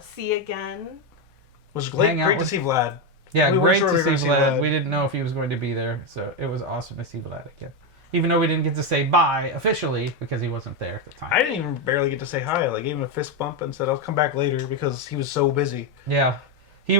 see again. It was great to see Vlad. Yeah, we great weren't sure to we were see gonna see Vlad. Vlad. We didn't know if he was going to be there, so it was awesome to see Vlad again. Even though we didn't get to say bye officially because he wasn't there at the time. I didn't even barely get to say hi. I gave him a fist bump and said I'll come back later because he was so busy. Yeah, he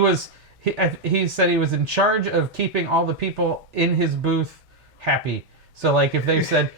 said he was in charge of keeping all the people in his booth happy. So like if they said,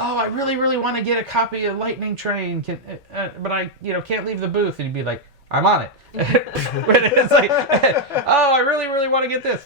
oh, I really, really want to get a copy of Lightning Train, but I can't leave the booth, and he'd be like, I'm on it. But it's like, oh, I really, really want to get this.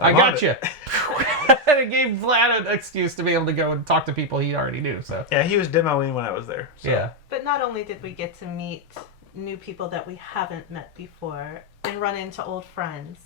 I got you. And it gave Vlad an excuse to be able to go and talk to people he already knew. So yeah, he was demoing when I was there. So. Yeah. But not only did we get to meet new people that we haven't met before and run into old friends,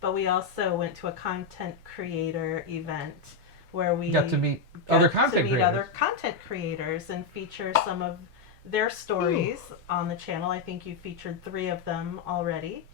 but we also went to a content creator event where we got to meet other content creators and feature some of their stories on the channel. I think you featured 3 of them already.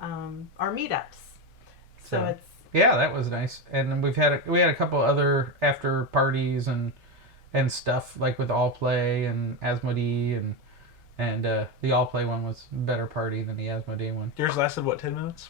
Our meetups. So it's that was nice. And then we had a couple other after parties and stuff, like with All Play and Asmodee, and the All Play one was a better party than the Asmodee one. Yours lasted what, 10 minutes?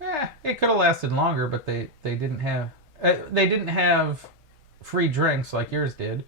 It could have lasted longer, but they didn't have free drinks like yours did.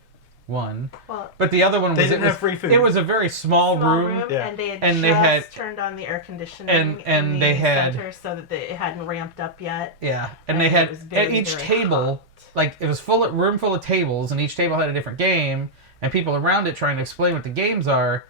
One, but the other one was they didn't have free food. It was a very small room, and they had turned on the air conditioning and they had center so that it hadn't ramped up yet. Yeah, and they had at each table, like it was room full of tables, and each table had a different game, and people around it trying to explain what the games are.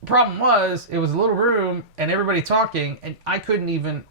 The problem was it was a little room and everybody talking, and I couldn't even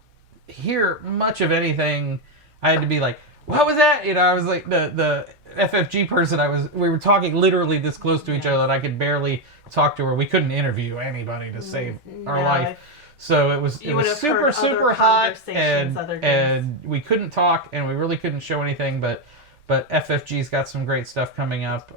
hear much of anything. I had to be like, "What was that?" I was like the FFG person. We were talking literally this close to each other, and I could barely talk to her. We couldn't interview anybody to save our life. So it was super hot, and we couldn't talk, and we really couldn't show anything. But FFG's got some great stuff coming up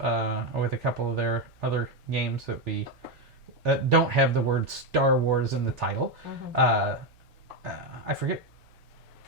with a couple of their other games that we don't have the word Star Wars in the title. I forget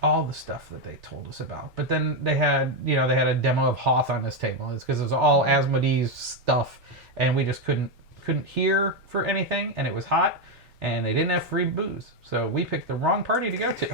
all the stuff that they told us about, but then they had a demo of Hoth on this table. It's because it was all Asmodee's stuff, and we just couldn't hear for anything, and it was hot, and they didn't have free booze, so we picked the wrong party to go to.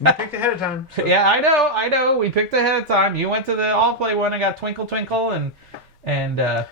You picked ahead of time. So. Yeah, I know. We picked ahead of time. You went to the All Play one and got Twinkle Twinkle, and the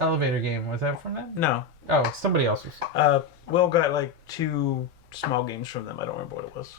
elevator game, was that from them? No. Oh, somebody else's. Will got like 2 small games from them. I don't remember what it was.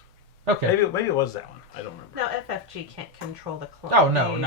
Okay. Maybe it was that one. I don't remember. No, FFG can't control the climate. Oh no.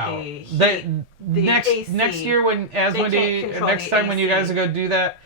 Next year when Asmodee, next time when you guys go do that,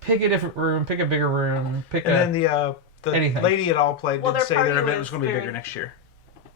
pick a different room, pick a bigger room, then the anything. lady at All Play did say their event was going to be very... bigger next year.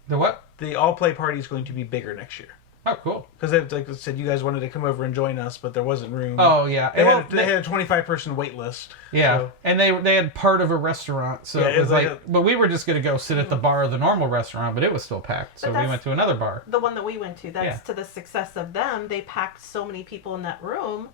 The what? The All Play party is going to be bigger next year. Oh, cool. Because like I said, you guys wanted to come over and join us, but there wasn't room. Oh, yeah. They had a 25-person wait list. Yeah, so. And they had part of a restaurant, so it was like but we were just going to go sit at the bar of the normal restaurant, but it was still packed, so we went to another bar. The one that we went to, that's to the success of them. They packed so many people in that room.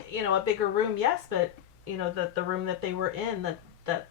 A bigger room, yes, but, the room that they were in, that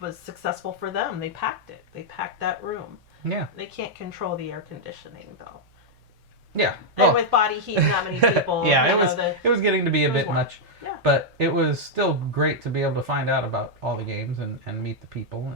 was successful for them. They packed it. They packed that room. Yeah. They can't control the air conditioning, though. Yeah. And with body heat and that many people. Yeah, it was getting to be a bit much. Yeah. But it was still great to be able to find out about all the games and meet the people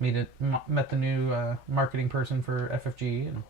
and met the new marketing person for FFG, and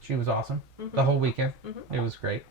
she was awesome the whole weekend. It was great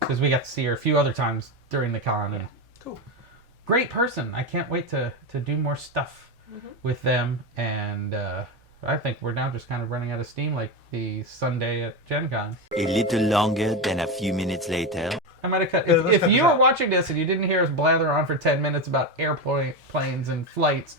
because we got to see her a few other times during the con. And cool. Great person. I can't wait to do more stuff with them, and I think we're now just kind of running out of steam like the Sunday at Gen Con. A little longer than a few minutes later. I might have cut. Yeah, let's If cut you this were out. watching this and you didn't hear us blather on for 10 minutes about airplanes and flights,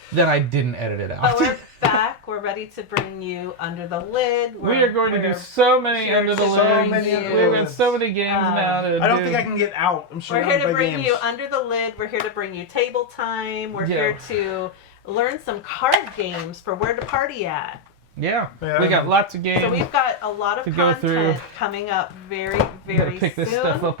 then I didn't edit it out. But we're back. We're ready to bring you Under the Lid. We are going to do so many here under the to lid. bring many you- under the We've got lids. so many games now to I don't do. think I can get out. I'm We're surrounded here to by bring games. you Under the Lid. We're here to bring you table time. We're Yeah. here to learn some card games for where to party at. Yeah, Yeah. we got lots of games. So we've got a lot of to go content through. coming up very, Gotta very pick soon. this stuff up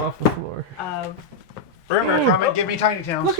off the floor. Remember, Ooh. comment, give me Tiny Towns. Look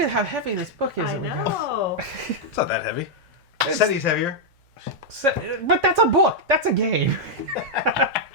at how heavy this book is. I that we got. know. It's not that heavy. It's- SETI's heavier. But that's a book. That's a game.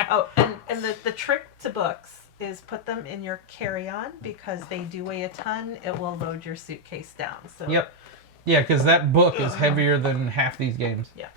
Oh, and the trick to books is put them in your carry-on because they do weigh a ton. It will load your suitcase down. So Yep. Yeah, because that book is heavier than half these games. Yeah.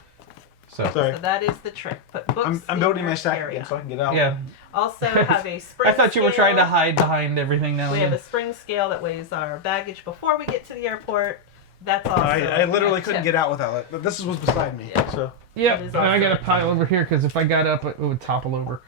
So. Sorry. So that is the trick. Put books I'm in building your my stack carry-on. again so I can get out. Yeah. Also have a spring I thought you were trying to scale. hide behind everything now. We and have a then. spring scale that weighs our baggage before we get to the airport. That's also I literally a couldn't tip. get out without it. But this was beside me. Yeah. So Yeah, That is and I also got a a pile over here because if I got up, it would topple over.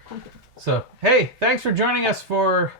So, hey, thanks for joining us for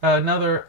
another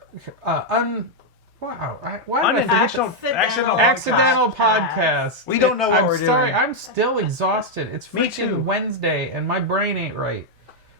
unintentional Accidental accidental podcast. podcast. We don't know what I'm we're sorry, doing. I'm still exhausted. It's Me freaking too. Wednesday and my brain ain't right.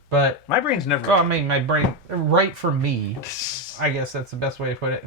But My brain's never. I mean, my brain right for me. I guess that's the best way to put it.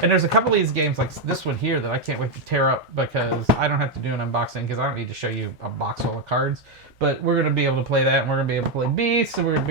And there's a couple of these games like this one here that I can't wait to tear up because I don't have to do an unboxing because I don't need to show you a box full of cards. But we're gonna be able to play that, and we're gonna be able to play Beasts, and I'm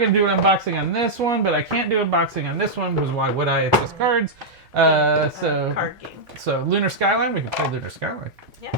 gonna do an unboxing on this one, but I can't do an unboxing on this one because why would I? It's just cards. Card game. So Lunar Skyline, we can play Lunar Skyline. Yeah.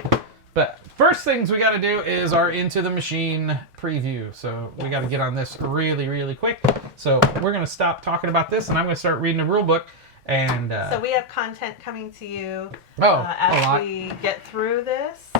But first things we got to do is our Into the Machine preview. So we got to get on this really, really quick. So we're going to stop talking about this, and I'm going to start reading the rule book. And So we have content coming to you a as lot. we get through this.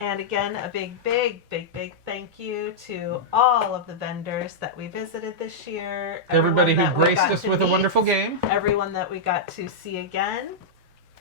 And again, a big, big, big, big thank you to all of the vendors that we visited this year. Everybody who everyone that we graced got us to with a meet, wonderful game. Everyone that we got to see again.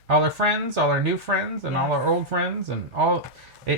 All our friends, all our new friends, and all Yes. our old friends, and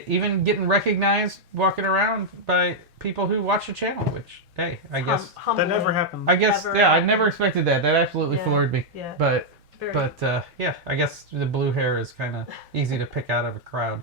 even getting recognized walking around by people who watch the channel, which, hey, I guess... That Humbling. never happened. I guess, Never yeah, I happened. never expected that. That absolutely Yeah, floored me. yeah. But Very- yeah, I guess the blue hair is kind of easy to pick out of a crowd.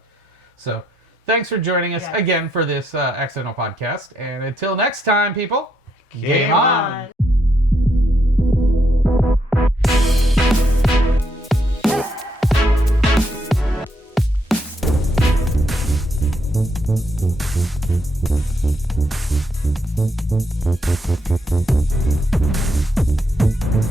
So, thanks for joining us Yes. again for this accidental podcast. And until next time, people, Game on.